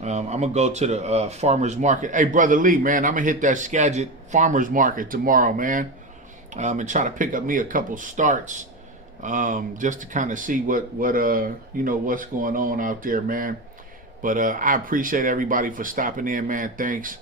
I'm going to go to the farmer's market. Hey, Brother Lee, man, I'm going to hit that Skagit farmer's market tomorrow, man, and try to pick up me a couple starts just to kind of see what you know, what's going on out there, man. But I appreciate everybody for stopping in, man. Thanks.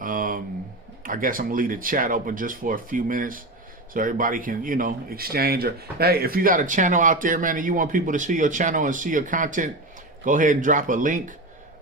I guess I'm going to leave the chat open just for a few minutes so everybody can, you know, exchange. Or hey, if you got a channel out there, man, and you want people to see your channel and see your content, go ahead and drop a link.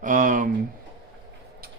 You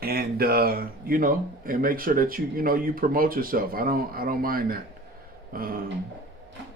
know, and make sure that you promote yourself. I don't mind that. I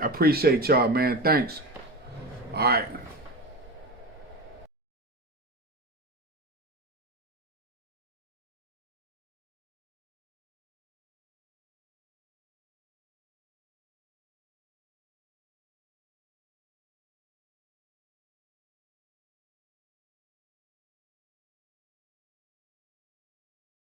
appreciate y'all, man. Thanks. All right.